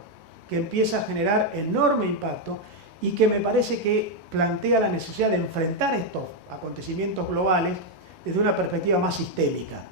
que empieza a generar enorme impacto y que me parece que plantea la necesidad de enfrentar estos acontecimientos globales desde una perspectiva más sistémica.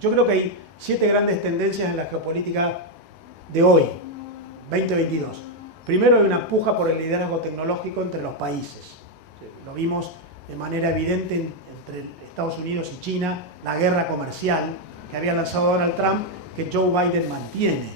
Yo creo que hay 7 grandes tendencias en la geopolítica de hoy, 2022. Primero, hay una puja por el liderazgo tecnológico entre los países. Lo vimos de manera evidente entre Estados Unidos y China, la guerra comercial que había lanzado Donald Trump, que Joe Biden mantiene.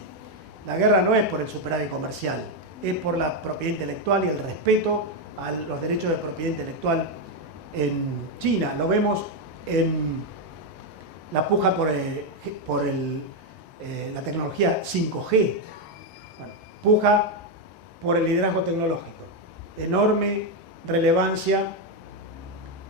La guerra no es por el superávit comercial, es por la propiedad intelectual y el respeto a los derechos de propiedad intelectual en China. Lo vemos en la puja por la tecnología 5G, bueno, puja por el liderazgo tecnológico, enorme relevancia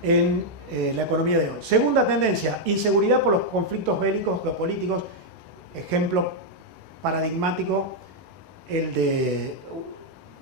en la economía de hoy. Segunda tendencia, inseguridad por los conflictos bélicos geopolíticos, ejemplo paradigmático el de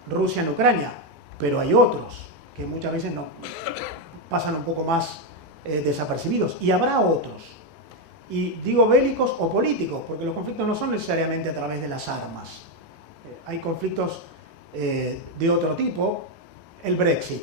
Rusia en Ucrania, pero hay otros que muchas veces no pasan un poco más desapercibidos, y habrá otros. Y digo bélicos o políticos, porque los conflictos no son necesariamente a través de las armas. Hay conflictos de otro tipo. El Brexit.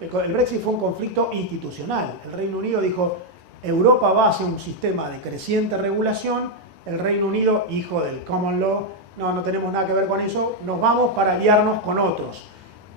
El Brexit fue un conflicto institucional. El Reino Unido dijo, Europa va hacia un sistema de creciente regulación. El Reino Unido, hijo del common law, no tenemos nada que ver con eso, nos vamos para aliarnos con otros.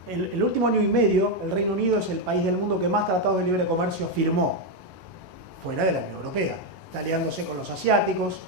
El último año y medio, el Reino Unido es el país del mundo que más tratados de libre comercio firmó, fuera de la Unión Europea. Está aliándose con los asiáticos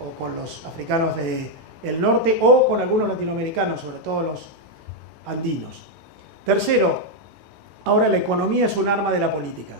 o con los africanos del norte o con algunos latinoamericanos, sobre todo los andinos. Tercero, ahora la economía es un arma de la política.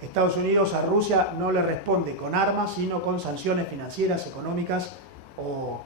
Estados Unidos a Rusia no le responde con armas, sino con sanciones financieras, económicas o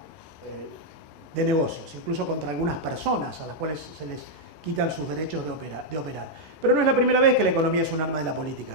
de negocios, incluso contra algunas personas a las cuales se les quitan sus derechos de operar. Pero no es la primera vez que la economía es un arma de la política,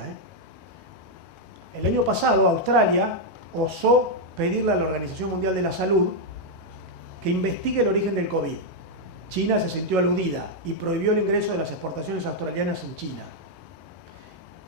El año pasado Australia osó pedirle a la Organización Mundial de la Salud que investigue el origen del COVID. China se sintió aludida y prohibió el ingreso de las exportaciones australianas en China.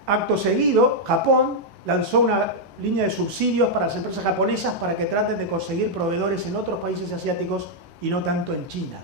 Acto seguido, Japón lanzó una línea de subsidios para las empresas japonesas para que traten de conseguir proveedores en otros países asiáticos y no tanto en China.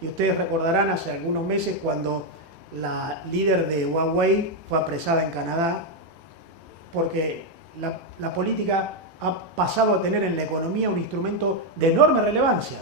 Y ustedes recordarán hace algunos meses cuando la líder de Huawei fue apresada en Canadá porque la política ha pasado a tener en la economía un instrumento de enorme relevancia.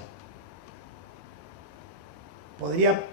Podría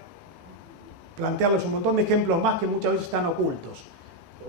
plantearles un montón de ejemplos más que muchas veces están ocultos.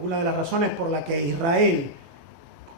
Una de las razones por la que Israel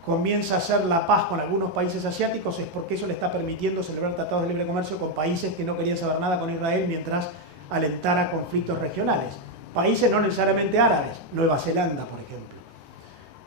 comienza a hacer la paz con algunos países asiáticos es porque eso le está permitiendo celebrar tratados de libre comercio con países que no querían saber nada con Israel mientras alentara conflictos regionales. Países no necesariamente árabes, Nueva Zelanda, por ejemplo.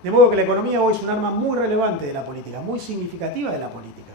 De modo que la economía hoy es un arma muy relevante de la política, muy significativa de la política.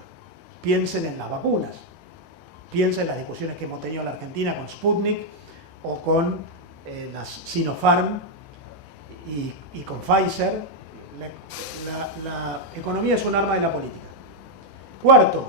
Piensen en las vacunas, piensen en las discusiones que hemos tenido en la Argentina con Sputnik o con las Sinopharm y con Pfizer. La economía es un arma de la política. Cuarto,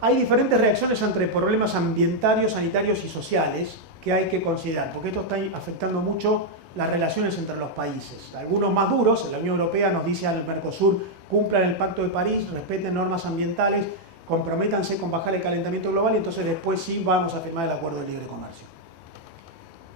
hay diferentes reacciones entre problemas ambientales, sanitarios y sociales que hay que considerar, porque esto está afectando mucho las relaciones entre los países. Algunos más duros, la Unión Europea nos dice al Mercosur, cumplan el Pacto de París, respeten normas ambientales, comprométanse con bajar el calentamiento global y entonces después sí vamos a firmar el Acuerdo de Libre Comercio.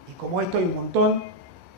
Y como esto hay un montón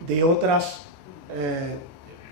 de otras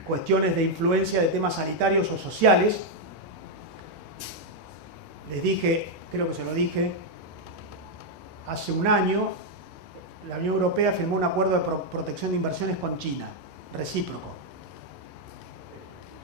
cuestiones de influencia de temas sanitarios o sociales. Les dije, creo que se lo dije, hace un año la Unión Europea firmó un acuerdo de protección de inversiones con China, recíproco.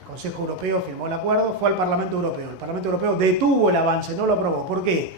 El Consejo Europeo firmó el acuerdo, fue al Parlamento Europeo. El Parlamento Europeo detuvo el avance, no lo aprobó. ¿Por qué?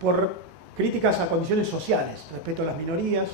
Por críticas a condiciones sociales, respeto a las minorías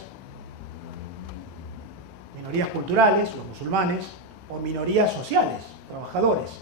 culturales, los musulmanes, o minorías sociales, trabajadores.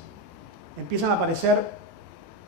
Empiezan a aparecer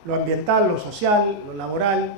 lo ambiental, lo social, lo laboral,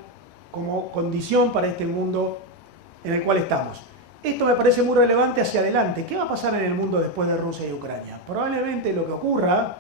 como condición para este mundo en el cual estamos. Esto me parece muy relevante hacia adelante. ¿Qué va a pasar en el mundo después de Rusia y Ucrania? Probablemente lo que ocurra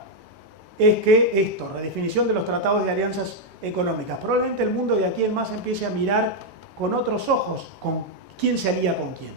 es que esto, redefinición de los tratados de alianzas económicas, probablemente el mundo de aquí en más empiece a mirar con otros ojos con quién se alía con quién.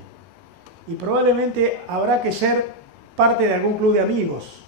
Y probablemente habrá que ser parte de algún club de amigos.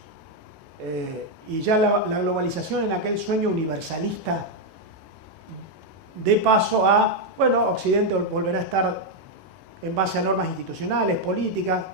Y ya la globalización en aquel sueño universalista dé paso a, bueno, Occidente volverá a estar en base a normas institucionales, políticas,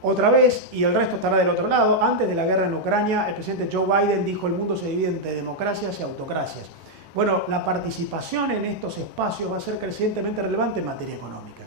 otra vez, y el resto estará del otro lado. Antes de la guerra en Ucrania, el presidente Joe Biden dijo el mundo se divide entre democracias y autocracias. Bueno, la participación en estos espacios va a ser crecientemente relevante en materia económica.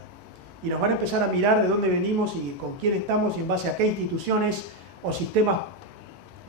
Y nos van a empezar a mirar de dónde venimos y con quién estamos y en base a qué instituciones o sistemas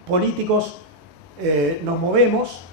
políticos nos movemos.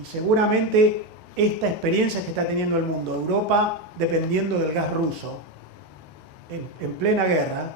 Y seguramente esta experiencia que está teniendo el mundo, Europa dependiendo del gas ruso en plena guerra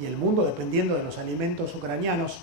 y el mundo dependiendo de los alimentos ucranianos,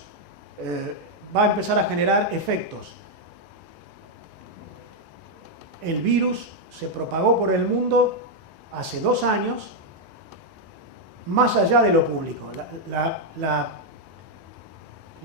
va a empezar a generar efectos. El virus se propagó por el mundo hace 2 años, más allá de lo público.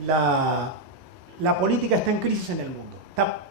La política está en crisis en el mundo.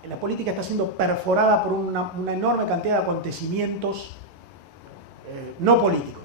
La política está siendo perforada por una enorme cantidad de acontecimientos no políticos.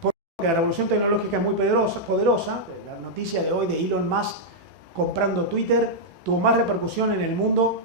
Porque la revolución tecnológica es muy poderosa. La noticia de hoy de Elon Musk comprando Twitter tuvo más repercusión en el mundo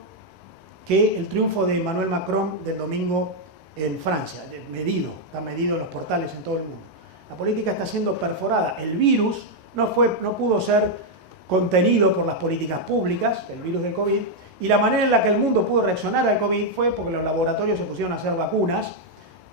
que el triunfo de Emmanuel Macron del domingo en Francia. Está medido en los portales en todo el mundo. La política está siendo perforada. El virus no pudo ser contenido por las políticas públicas, el virus del COVID, y la manera en la que el mundo pudo reaccionar al COVID fue porque los laboratorios se pusieron a hacer vacunas,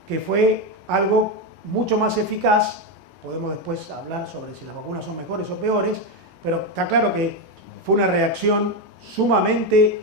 que fue algo mucho más eficaz. Podemos después hablar sobre si las vacunas son mejores o peores, pero está claro que fue una reacción sumamente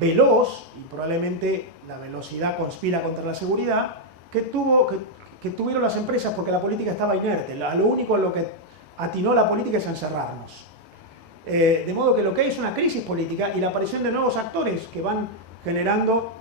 veloz, y probablemente la velocidad conspira contra la seguridad, que tuvieron las empresas porque la política estaba inerte. Lo único en lo que atinó la política es encerrarnos. De modo que lo que hay es una crisis política y la aparición de nuevos actores que van generando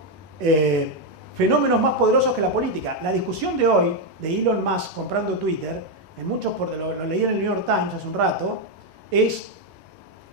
fenómenos más poderosos que la política. La discusión de hoy de Elon Musk comprando Twitter, lo leí en el New York Times hace un rato, es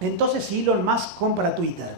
entonces si Elon Musk compra Twitter,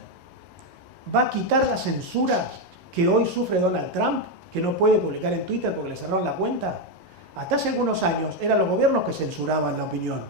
¿va a quitar la censura que hoy sufre Donald Trump, que no puede publicar en Twitter porque le cerraron la cuenta? Hasta hace algunos años eran los gobiernos que censuraban la opinión.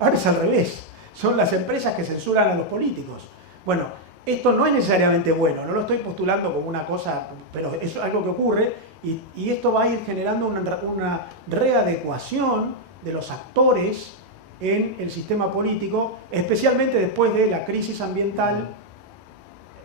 Ahora es al revés. Son las empresas que censuran a los políticos. Bueno, esto no es necesariamente bueno. No lo estoy postulando como una cosa, pero es algo que ocurre y esto va a ir generando una readecuación de los actores en el sistema político, especialmente después de la crisis ambiental,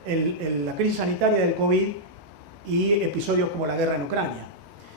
la crisis sanitaria del COVID y episodios como la guerra en Ucrania.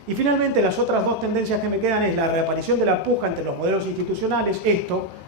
Y finalmente, las otras 2 tendencias que me quedan es la reaparición de la puja entre los modelos institucionales,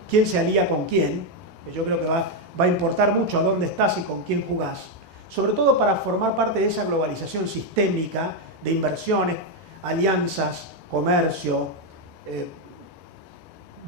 quién se alía con quién, que yo creo que va a importar mucho a dónde estás y con quién jugás, sobre todo para formar parte de esa globalización sistémica de inversiones, alianzas, comercio,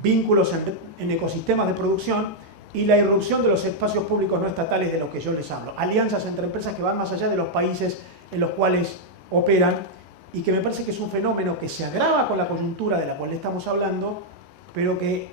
vínculos en ecosistemas de producción y la irrupción de los espacios públicos no estatales de los que yo les hablo. Alianzas entre empresas que van más allá de los países en los cuales operan, y que me parece que es un fenómeno que se agrava con la coyuntura de la cual estamos hablando, pero que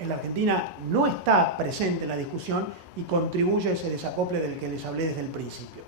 en la Argentina no está presente en la discusión y contribuye a ese desacople del que les hablé desde el principio.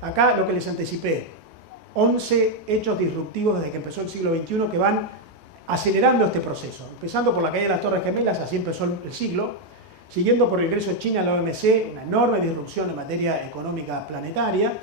Acá lo que les anticipé, 11 hechos disruptivos desde que empezó el siglo XXI que van acelerando este proceso, empezando por la caída de las Torres Gemelas, así empezó el siglo, siguiendo por el ingreso de China a la OMC, una enorme disrupción en materia económica planetaria,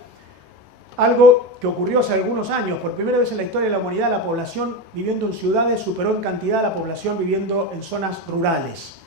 algo que ocurrió hace algunos años, por primera vez en la historia de la humanidad, la población viviendo en ciudades superó en cantidad a la población viviendo en zonas rurales.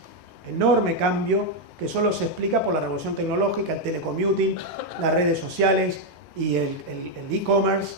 Enorme cambio que solo se explica por la revolución tecnológica, el telecommuting, las redes sociales y el e-commerce.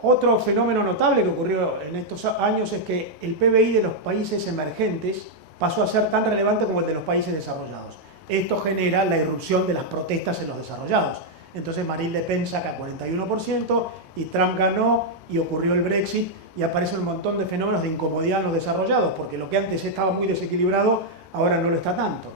Otro fenómeno notable que ocurrió en estos años es que el PBI de los países emergentes pasó a ser tan relevante como el de los países desarrollados. Esto genera la irrupción de las protestas en los desarrollados. Entonces Marine Le Pen saca 41% y Trump ganó y ocurrió el Brexit y aparecen un montón de fenómenos de incomodidad en los desarrollados, porque lo que antes estaba muy desequilibrado ahora no lo está tanto.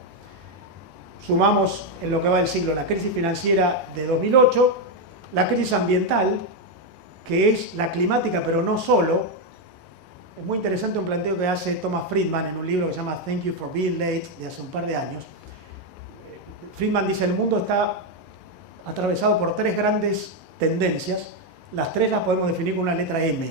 Sumamos en lo que va del siglo la crisis financiera de 2008, la crisis ambiental, que es la climática, pero no solo. Es muy interesante un planteo que hace Thomas Friedman en un libro que se llama Thank You for Being Late, de hace un par de años. Friedman dice: el mundo está atravesado por tres grandes tendencias. Las tres las podemos definir con una letra M.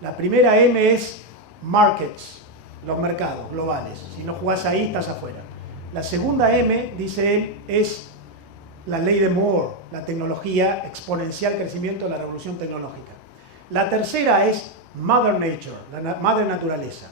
La primera M es markets, los mercados globales. Si no jugás ahí, estás afuera. La segunda M, dice él, es la ley de Moore, la tecnología, exponencial crecimiento de la revolución tecnológica. La tercera es Mother Nature, la madre naturaleza.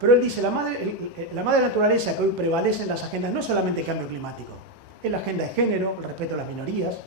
Pero él dice, la madre naturaleza que hoy prevalece en las agendas no es solamente el cambio climático, es la agenda de género, el respeto a las minorías,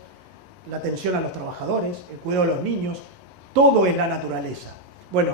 la atención a los trabajadores, el cuidado de los niños, todo es la naturaleza. Bueno,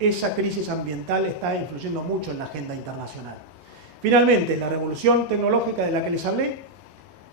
esa crisis ambiental está influyendo mucho en la agenda internacional. Finalmente, la revolución tecnológica de la que les hablé,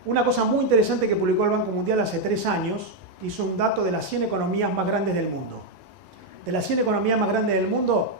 una cosa muy interesante que publicó el Banco Mundial hace 3 años, hizo un dato de las 100 economías más grandes del mundo. De las 100 economías más grandes del mundo,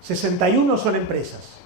61 son empresas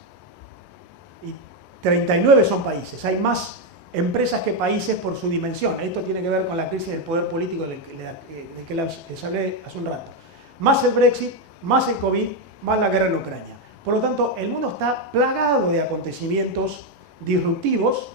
y 39 son países. Hay más empresas que países por su dimensión. Esto tiene que ver con la crisis del poder político de que les hablé hace un rato. Más el Brexit, más el COVID, más la guerra en Ucrania. Por lo tanto, el mundo está plagado de acontecimientos disruptivos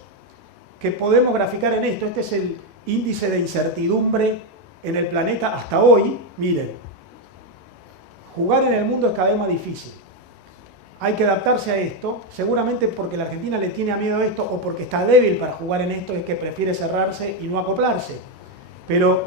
que podemos graficar en esto. Este es el índice de incertidumbre en el planeta hasta hoy. Miren, jugar en el mundo es cada vez más difícil. Hay que adaptarse a esto, seguramente porque la Argentina le tiene miedo a esto o porque está débil para jugar en esto, es que prefiere cerrarse y no acoplarse. Pero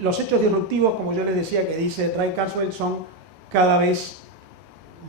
los hechos disruptivos, como yo les decía, que dice Ray Kurzweil, son cada vez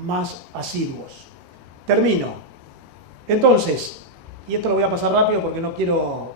más asiduos. Termino. Entonces, y esto lo voy a pasar rápido porque no quiero,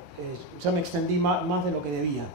ya me extendí más de lo que debía.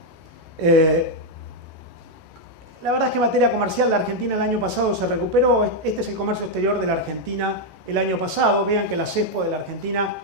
La verdad es que en materia comercial la Argentina el año pasado se recuperó. Este es el comercio exterior de la Argentina el año pasado. Vean que las expo de la Argentina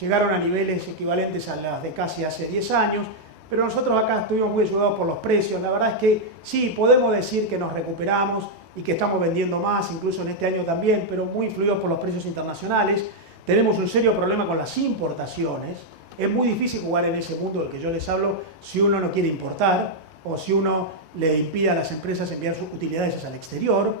llegaron a niveles equivalentes a las de casi hace 10 años, pero nosotros acá estuvimos muy ayudados por los precios. La verdad es que sí, podemos decir que nos recuperamos y que estamos vendiendo más, incluso en este año también, pero muy influidos por los precios internacionales. Tenemos un serio problema con las importaciones. Es muy difícil jugar en ese mundo del que yo les hablo si uno no quiere importar, o si uno le impide a las empresas enviar sus utilidades al exterior,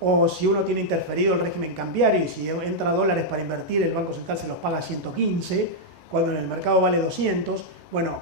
o si uno tiene interferido el régimen cambiario y si entra dólares para invertir, el Banco Central se los paga a 115, cuando en el mercado vale 200. Bueno,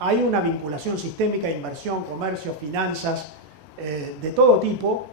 hay una vinculación sistémica, inversión, comercio, finanzas, de todo tipo.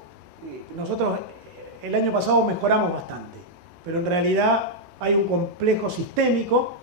Nosotros el año pasado mejoramos bastante, pero en realidad hay un complejo sistémico.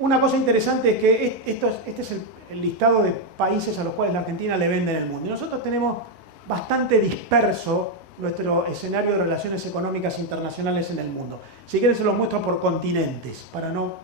Una cosa interesante es que este es el listado de países a los cuales la Argentina le vende en el mundo. Y nosotros tenemos bastante disperso nuestro escenario de relaciones económicas internacionales en el mundo. Si quieren se los muestro por continentes, para no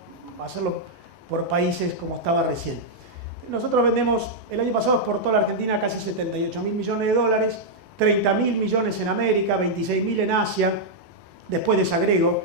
hacerlo por países como estaba recién. Nosotros vendemos, el año pasado exportó la Argentina casi 78.000 millones de dólares, 30.000 millones en América, 26.000 en Asia, después desagrego,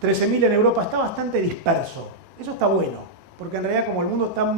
13.000 en Europa. Está bastante disperso. Eso está bueno, porque en realidad como el mundo está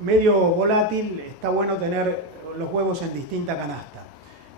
medio volátil, está bueno tener los huevos en distinta canasta.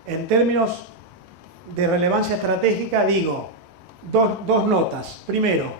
En términos de relevancia estratégica, digo, dos notas. Primero,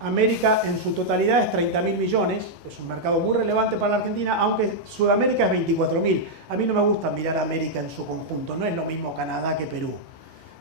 América en su totalidad es 30.000 millones, es un mercado muy relevante para la Argentina, aunque Sudamérica es 24.000. A mí no me gusta mirar a América en su conjunto, no es lo mismo Canadá que Perú.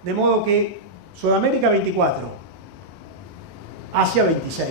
De modo que Sudamérica 24, Asia 26,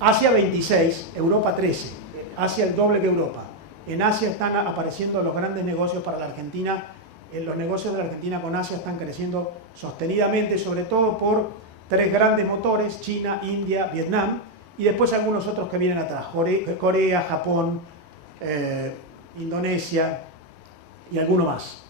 Asia 26, Europa 13, Asia el doble que Europa. En Asia están apareciendo los grandes negocios para la Argentina, los negocios de la Argentina con Asia están creciendo sostenidamente, sobre todo por tres grandes motores, China, India, Vietnam, y después algunos otros que vienen atrás, Corea, Japón, Indonesia y alguno más.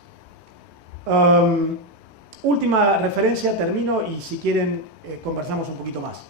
Última referencia, termino y si quieren conversamos un poquito más.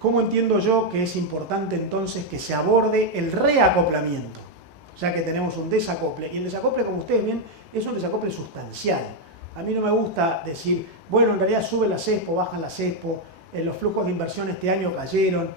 ¿Cómo entiendo yo que es importante entonces que se aborde el reacoplamiento? Ya que tenemos un desacople, y el desacople, como ustedes ven, es un desacople sustancial. A mí no me gusta decir, bueno, en realidad sube la CESPO, bajan la CESPO, los flujos de inversión este año cayeron,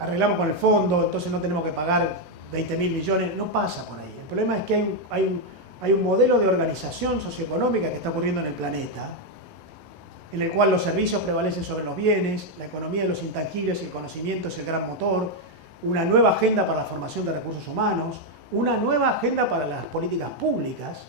arreglamos con el fondo, entonces no tenemos que pagar 20.000 millones, no pasa por ahí. El problema es que hay un modelo de organización socioeconómica que está ocurriendo en el planeta, en el cual los servicios prevalecen sobre los bienes, la economía de los intangibles y el conocimiento es el gran motor, una nueva agenda para la formación de recursos humanos, una nueva agenda para las políticas públicas.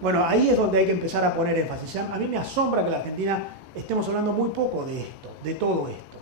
Bueno, ahí es donde hay que empezar a poner énfasis. A mí me asombra que en la Argentina estemos hablando muy poco de esto, de todo esto.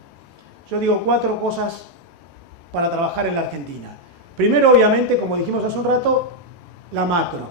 Yo digo 4 cosas para trabajar en la Argentina. Primero, obviamente, como dijimos hace un rato, la macro.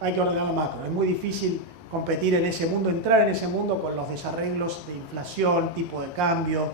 Hay que ordenar la macro. Es muy difícil competir en ese mundo, entrar en ese mundo con los desarreglos de inflación, tipo de cambio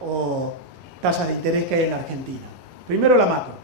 o tasas de interés que hay en la Argentina. Primero, la macro.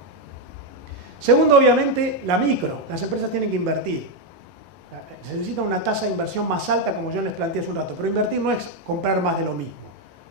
Segundo, obviamente, la micro. Las empresas tienen que invertir. Se necesita una tasa de inversión más alta, como yo les planteé hace un rato. Pero invertir no es comprar más de lo mismo,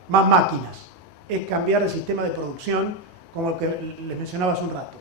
más máquinas. Es cambiar el sistema de producción, como el que les mencionaba hace un rato.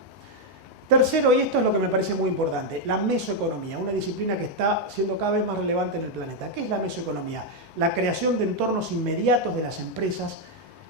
Tercero, y esto es lo que me parece muy importante, la mesoeconomía, una disciplina que está siendo cada vez más relevante en el planeta. ¿Qué es la mesoeconomía? La creación de entornos inmediatos de las empresas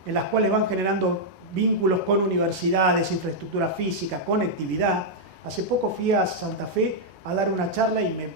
en las cuales van generando vínculos con universidades, infraestructura física, conectividad. Hace poco fui a Santa Fe a dar una charla y me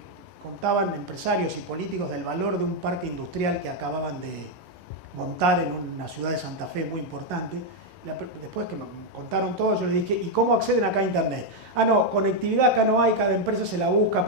contaban empresarios y políticos del valor de un parque industrial que acababan de montar en una ciudad de Santa Fe muy importante. Después que me contaron todo, yo les dije, ¿y cómo acceden acá a internet? Ah, no, conectividad acá no hay, cada empresa se la busca.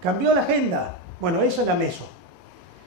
Cambió la agenda. Bueno, eso es la meso.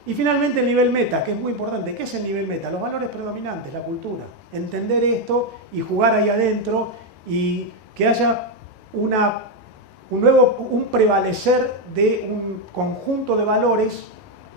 Y finalmente el nivel meta, que es muy importante. ¿Qué es el nivel meta? Los valores predominantes, la cultura. Entender esto y jugar ahí adentro y que haya un prevalecer de un conjunto de valores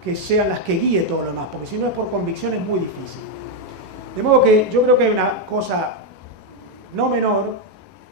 que sean las que guíe todo lo demás, porque si no es por convicción es muy difícil. De modo que yo creo que hay una cosa no menor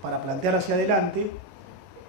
para plantear hacia adelante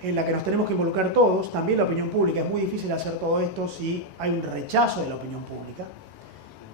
en la que nos tenemos que involucrar todos, también la opinión pública. Es muy difícil hacer todo esto si hay un rechazo de la opinión pública.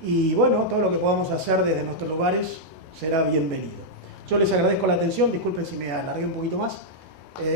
Y bueno, todo lo que podamos hacer desde nuestros lugares será bienvenido. Yo les agradezco la atención, disculpen si me alargué un poquito más,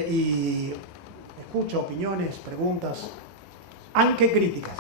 y escucho opiniones, preguntas, aunque críticas.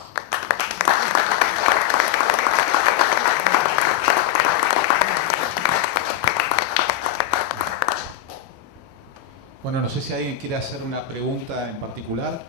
Bueno, no sé si alguien quiere hacer una pregunta en particular.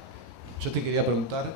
Yo te quería preguntar,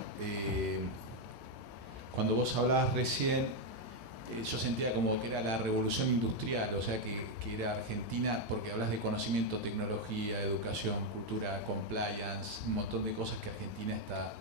cuando vos hablabas recién, yo sentía como que era la revolución industrial, o sea que era Argentina, porque hablas de conocimiento, tecnología, educación, cultura, compliance, un montón de cosas que Argentina está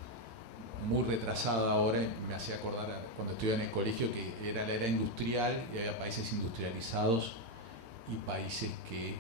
muy retrasada ahora. Me hacía acordar cuando estuve en el colegio que era la era industrial y había países industrializados y países que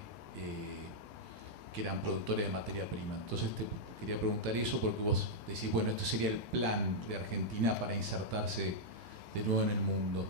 eran productores de materia prima. Entonces te quería preguntar eso porque vos decís, bueno, esto sería el plan de Argentina para insertarse de nuevo en el mundo.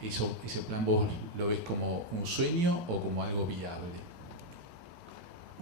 ¿Ese plan vos lo ves como un sueño o como algo viable?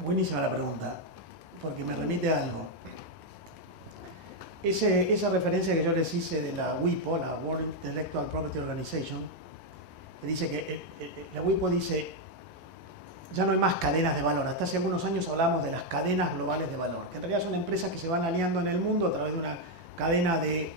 Buenísima la pregunta, porque me remite a algo. Esa referencia que yo les hice de la WIPO, la World Intellectual Property Organization, dice que la WIPO dice, ya no hay más cadenas de valor. Hasta hace algunos años hablábamos de las cadenas globales de valor, que en realidad son empresas que se van aliando en el mundo a través de una cadena de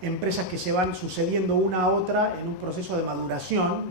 empresas que se van sucediendo una a otra en un proceso de maduración.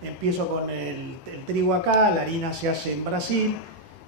Empiezo con el trigo acá, la harina se hace en Brasil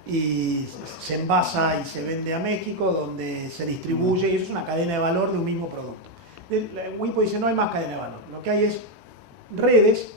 y se envasa y se vende a México, donde se distribuye, y eso es una cadena de valor de un mismo producto. WIPO dice no hay más cadena de valor. Lo que hay es redes,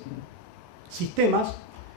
sistemas,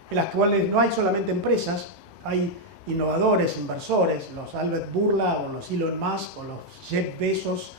en las cuales no hay solamente empresas, hay innovadores, inversores, los Albert Bourla o los Elon Musk o los Jeff Bezos,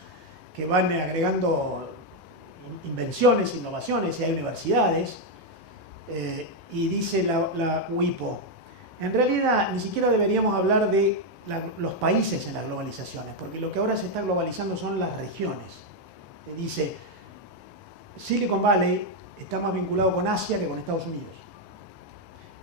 que van agregando invenciones, innovaciones, y hay universidades. Y dice la WIPO, en realidad ni siquiera deberíamos hablar de los países en las globalizaciones, porque lo que ahora se está globalizando son las regiones. Dice, Silicon Valley está más vinculado con Asia que con Estados Unidos.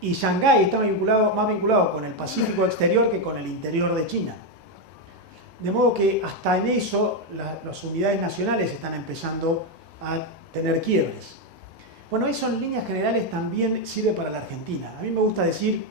Y Shanghái está más vinculado con el Pacífico exterior que con el interior de China. De modo que hasta en eso las unidades nacionales están empezando a tener quiebres. Bueno, eso en líneas generales también sirve para la Argentina. A mí me gusta decir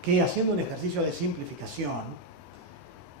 que haciendo un ejercicio de simplificación,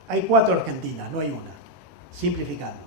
hay 4 Argentinas, no hay una, simplificando.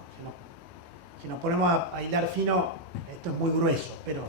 Si nos ponemos a hilar fino, esto es muy grueso, pero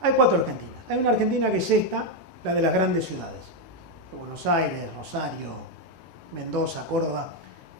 hay 4 Argentinas. Hay una Argentina que es esta, la de las grandes ciudades. Buenos Aires, Rosario, Mendoza, Córdoba.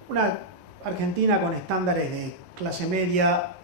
Una Argentina con estándares de clase media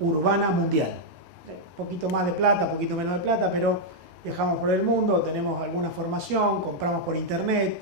urbana mundial. Un poquito más de plata, un poquito menos de plata, pero viajamos por el mundo, tenemos alguna formación, compramos por internet,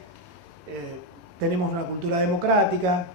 tenemos una cultura democrática,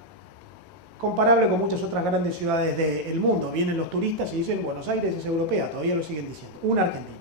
comparable con muchas otras grandes ciudades del mundo. Vienen los turistas y dicen Buenos Aires es europea, todavía lo siguen diciendo. Una Argentina.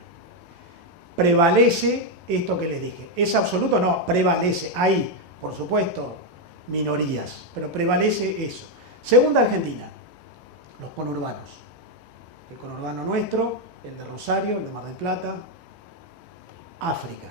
Prevalece esto que les dije. ¿Es absoluto? No, prevalece. Hay, por supuesto, minorías, pero prevalece eso. Segunda Argentina, los conurbanos. El conurbano nuestro, el de Rosario, el de Mar del Plata, África.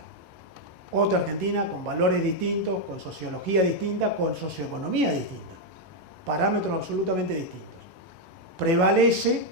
Otra Argentina con valores distintos, con sociología distinta, con socioeconomía distinta. Parámetros absolutamente distintos. Prevalece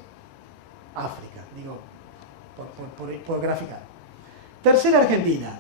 África, digo, por graficar. Tercera Argentina,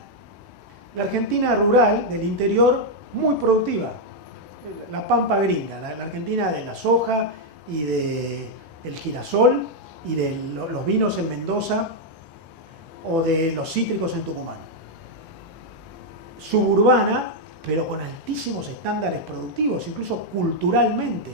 la Argentina rural del interior, muy productiva. La pampa gringa, la Argentina de la soja y del girasol y de los vinos en Mendoza o de los cítricos en Tucumán. Suburbana, pero con altísimos estándares productivos, incluso culturalmente,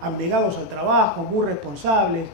abnegados al trabajo, muy responsables.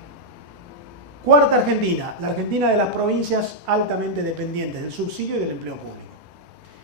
Cuarta Argentina, la Argentina de las provincias altamente dependientes del subsidio y del empleo público.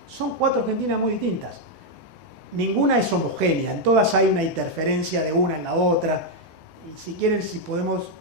Son 4 Argentinas muy distintas. Ninguna es homogénea, en todas hay una interferencia de una en la otra. Y si quieren podemos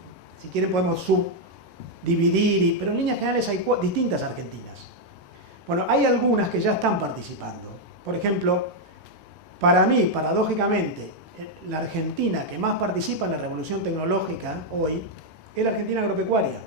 subdividir, pero en líneas generales hay distintas Argentinas. Bueno, hay algunas que ya están participando. Por ejemplo, para mí, paradójicamente, la Argentina que más participa en la revolución tecnológica hoy es la Argentina agropecuaria,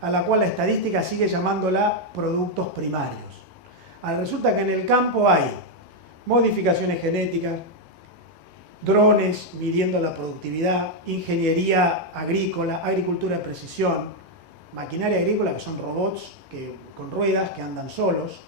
a la cual la estadística sigue llamándola productos primarios. Ahora, resulta que en el campo hay modificaciones genéticas, drones midiendo la productividad, ingeniería agrícola, agricultura de precisión, maquinaria agrícola, que son robots con ruedas que andan solos,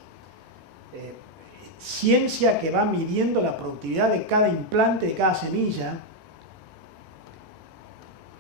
ciencia que va midiendo la productividad de cada implante, de cada semilla.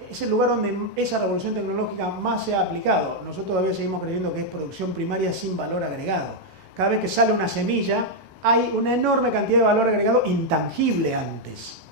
Es el lugar donde esa revolución tecnológica más se ha aplicado. Nosotros todavía seguimos creyendo que es producción primaria sin valor agregado. Cada vez que sale una semilla, hay una enorme cantidad de valor agregado intangible antes.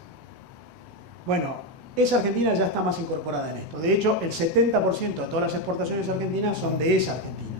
Bueno, esa Argentina ya está más incorporada en esto. De hecho, el 70% de todas las exportaciones argentinas son de esa Argentina,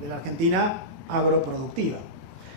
de la Argentina agroproductiva.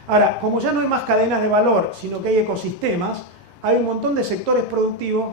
Ahora, como ya no hay más cadenas de valor, sino que hay ecosistemas, hay un montón de sectores productivos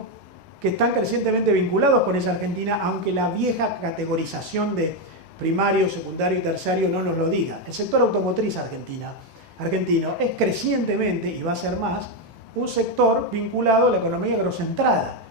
que están crecientemente vinculados con esa Argentina, aunque la vieja categorización de primario, secundario y terciario no nos lo diga. El sector automotriz argentino es crecientemente, y va a ser más, un sector vinculado a la economía agrocentrada,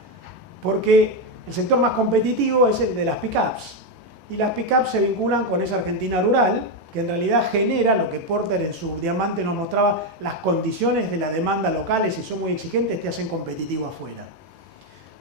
porque el sector más competitivo es el de las pick-ups, y las pick-ups se vinculan con esa Argentina rural, que en realidad genera lo que Porter en su diamante nos mostraba, las condiciones de la demanda locales, si son muy exigentes, te hacen competitivo afuera.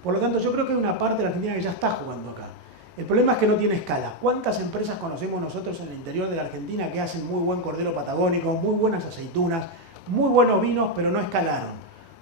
Por lo tanto, yo creo que hay una parte de la Argentina que ya está jugando acá. El problema es que no tiene escala. ¿Cuántas empresas conocemos nosotros en el interior de la Argentina que hacen muy buen cordero patagónico, muy buenas aceitunas, muy buenos vinos, pero no escalaron?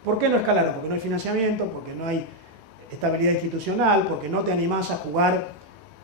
¿Por qué no escalaron? Porque no hay financiamiento, porque no hay estabilidad institucional, porque no te animás a jugar,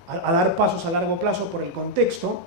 a dar pasos a largo plazo por el contexto.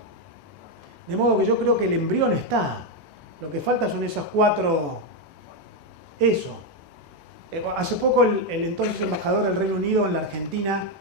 De modo que yo creo que el embrión está. Lo que falta son esos 4, Hace poco el entonces embajador del Reino Unido en la Argentina,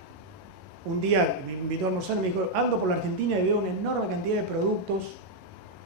un día me invitó a almorzar y me dijo, ando por la Argentina y veo una enorme cantidad de productos.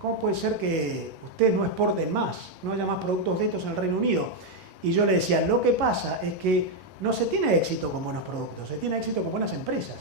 ¿Cómo puede ser que ustedes no exporten más, no haya más productos de estos en el Reino Unido? Y yo le decía, lo que pasa es que no se tiene éxito con buenos productos, se tiene éxito con buenas empresas.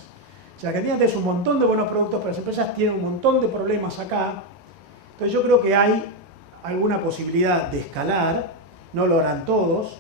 O sea, Argentina tiene un montón de buenos productos, pero las empresas tienen un montón de problemas acá. Entonces yo creo que hay alguna posibilidad de escalar, no lo harán todos,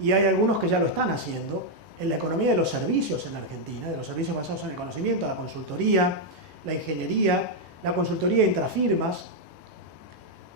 y hay algunos que ya lo están haciendo, en la economía de los servicios en Argentina, de los servicios basados en el conocimiento, la consultoría, la ingeniería, la consultoría intrafirmas,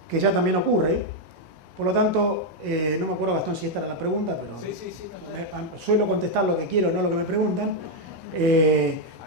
que ya también ocurre. Por lo tanto, no me acuerdo, Gastón, si esta era la pregunta, pero Sí. suelo contestar lo que quiero, no lo que me preguntan.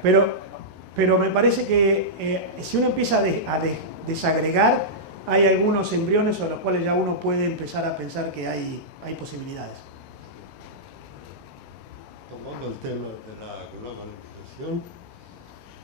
Pero me parece que si uno empieza a desagregar, hay algunos embriones sobre los cuales ya uno puede empezar a pensar que hay posibilidades. Tomando el tema de la globalización,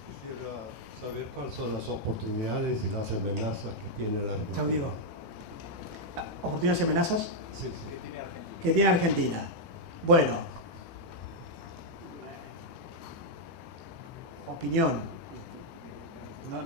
quisiera saber cuáles son las oportunidades y las amenazas que tiene la Argentina. Chao, Diego. ¿Oportunidades y amenazas? Sí. Que tiene Argentina. Bueno, opinión,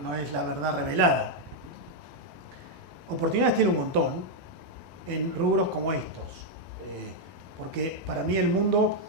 no es la verdad revelada. Oportunidades tiene un montón en rubros como estos, porque para mí el mundo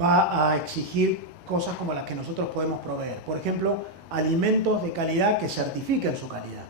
va a exigir cosas como las que nosotros podemos proveer. Por ejemplo, alimentos de calidad que certifiquen su calidad,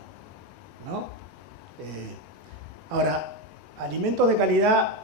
¿no? Ahora, alimentos de calidad,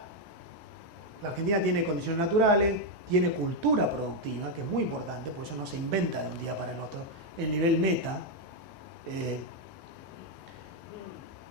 la Argentina tiene condiciones naturales, tiene cultura productiva, que es muy importante, por eso no se inventa de un día para el otro, el nivel meta,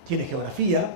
tiene geografía,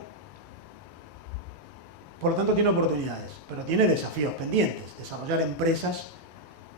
por lo tanto tiene oportunidades, pero tiene desafíos pendientes, desarrollar empresas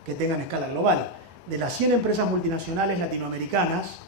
que tengan escala global. De las 100 empresas multinacionales latinoamericanas,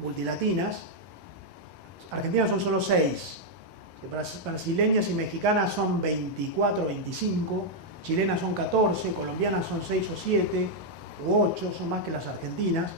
multilatinas, Argentina son solo 6, brasileñas y mexicanas son 24, 25, chilenas son 14, colombianas son 6 o 7, u 8, son más que las argentinas.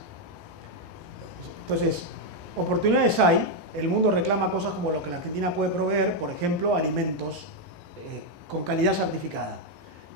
Entonces, oportunidades hay, el mundo reclama cosas como lo que la Argentina puede proveer, por ejemplo, alimentos con calidad certificada.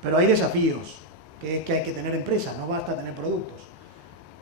Pero hay desafíos, que hay que tener empresas, no basta tener productos.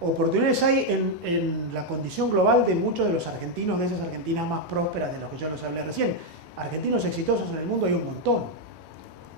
Oportunidades hay en la condición global de muchos de los argentinos, de esas Argentinas más prósperas de los que yo les hablé recién. Argentinos exitosos en el mundo hay un montón.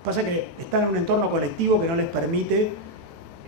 Pasa que están en un entorno colectivo que no les permite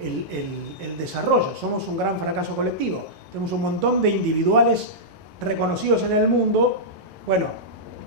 el desarrollo. Somos un gran fracaso colectivo. Tenemos un montón de individuales reconocidos en el mundo. Bueno,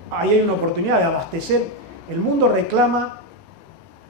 ahí hay una oportunidad de abastecer. El mundo reclama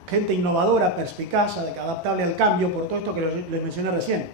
gente innovadora, perspicaz, adaptable al cambio, por todo esto que les mencioné recién.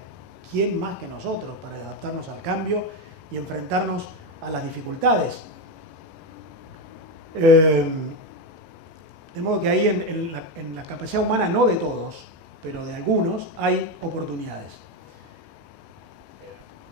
¿Quién más que nosotros para adaptarnos al cambio y enfrentarnos a las dificultades? De modo que ahí en la capacidad humana, no de todos, pero de algunos, hay oportunidades.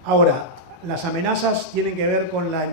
Ahora, las amenazas tienen que ver con la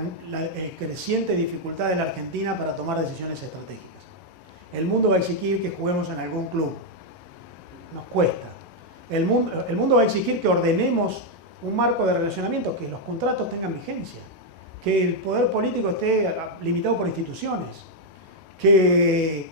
creciente dificultad de la Argentina para tomar decisiones estratégicas. El mundo va a exigir que juguemos en algún club. Nos cuesta. El mundo va a exigir que ordenemos un marco de relacionamiento, que los contratos tengan vigencia, que el poder político esté limitado por instituciones, que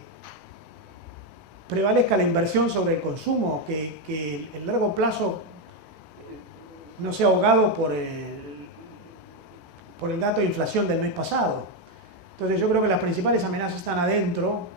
prevalezca la inversión sobre el consumo, que el largo plazo no sea ahogado por el dato de inflación del mes pasado. Entonces yo creo que las principales amenazas están adentro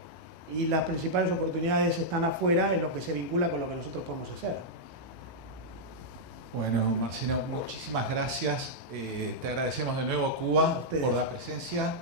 y las principales oportunidades están afuera, en lo que se vincula con lo que nosotros podemos hacer. Bueno, Marcelo, muchísimas gracias. Te agradecemos de nuevo, Cuba, por la presencia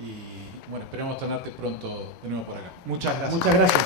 y bueno, esperemos tenerte pronto de nuevo por acá. Muchas gracias. Muchas gracias.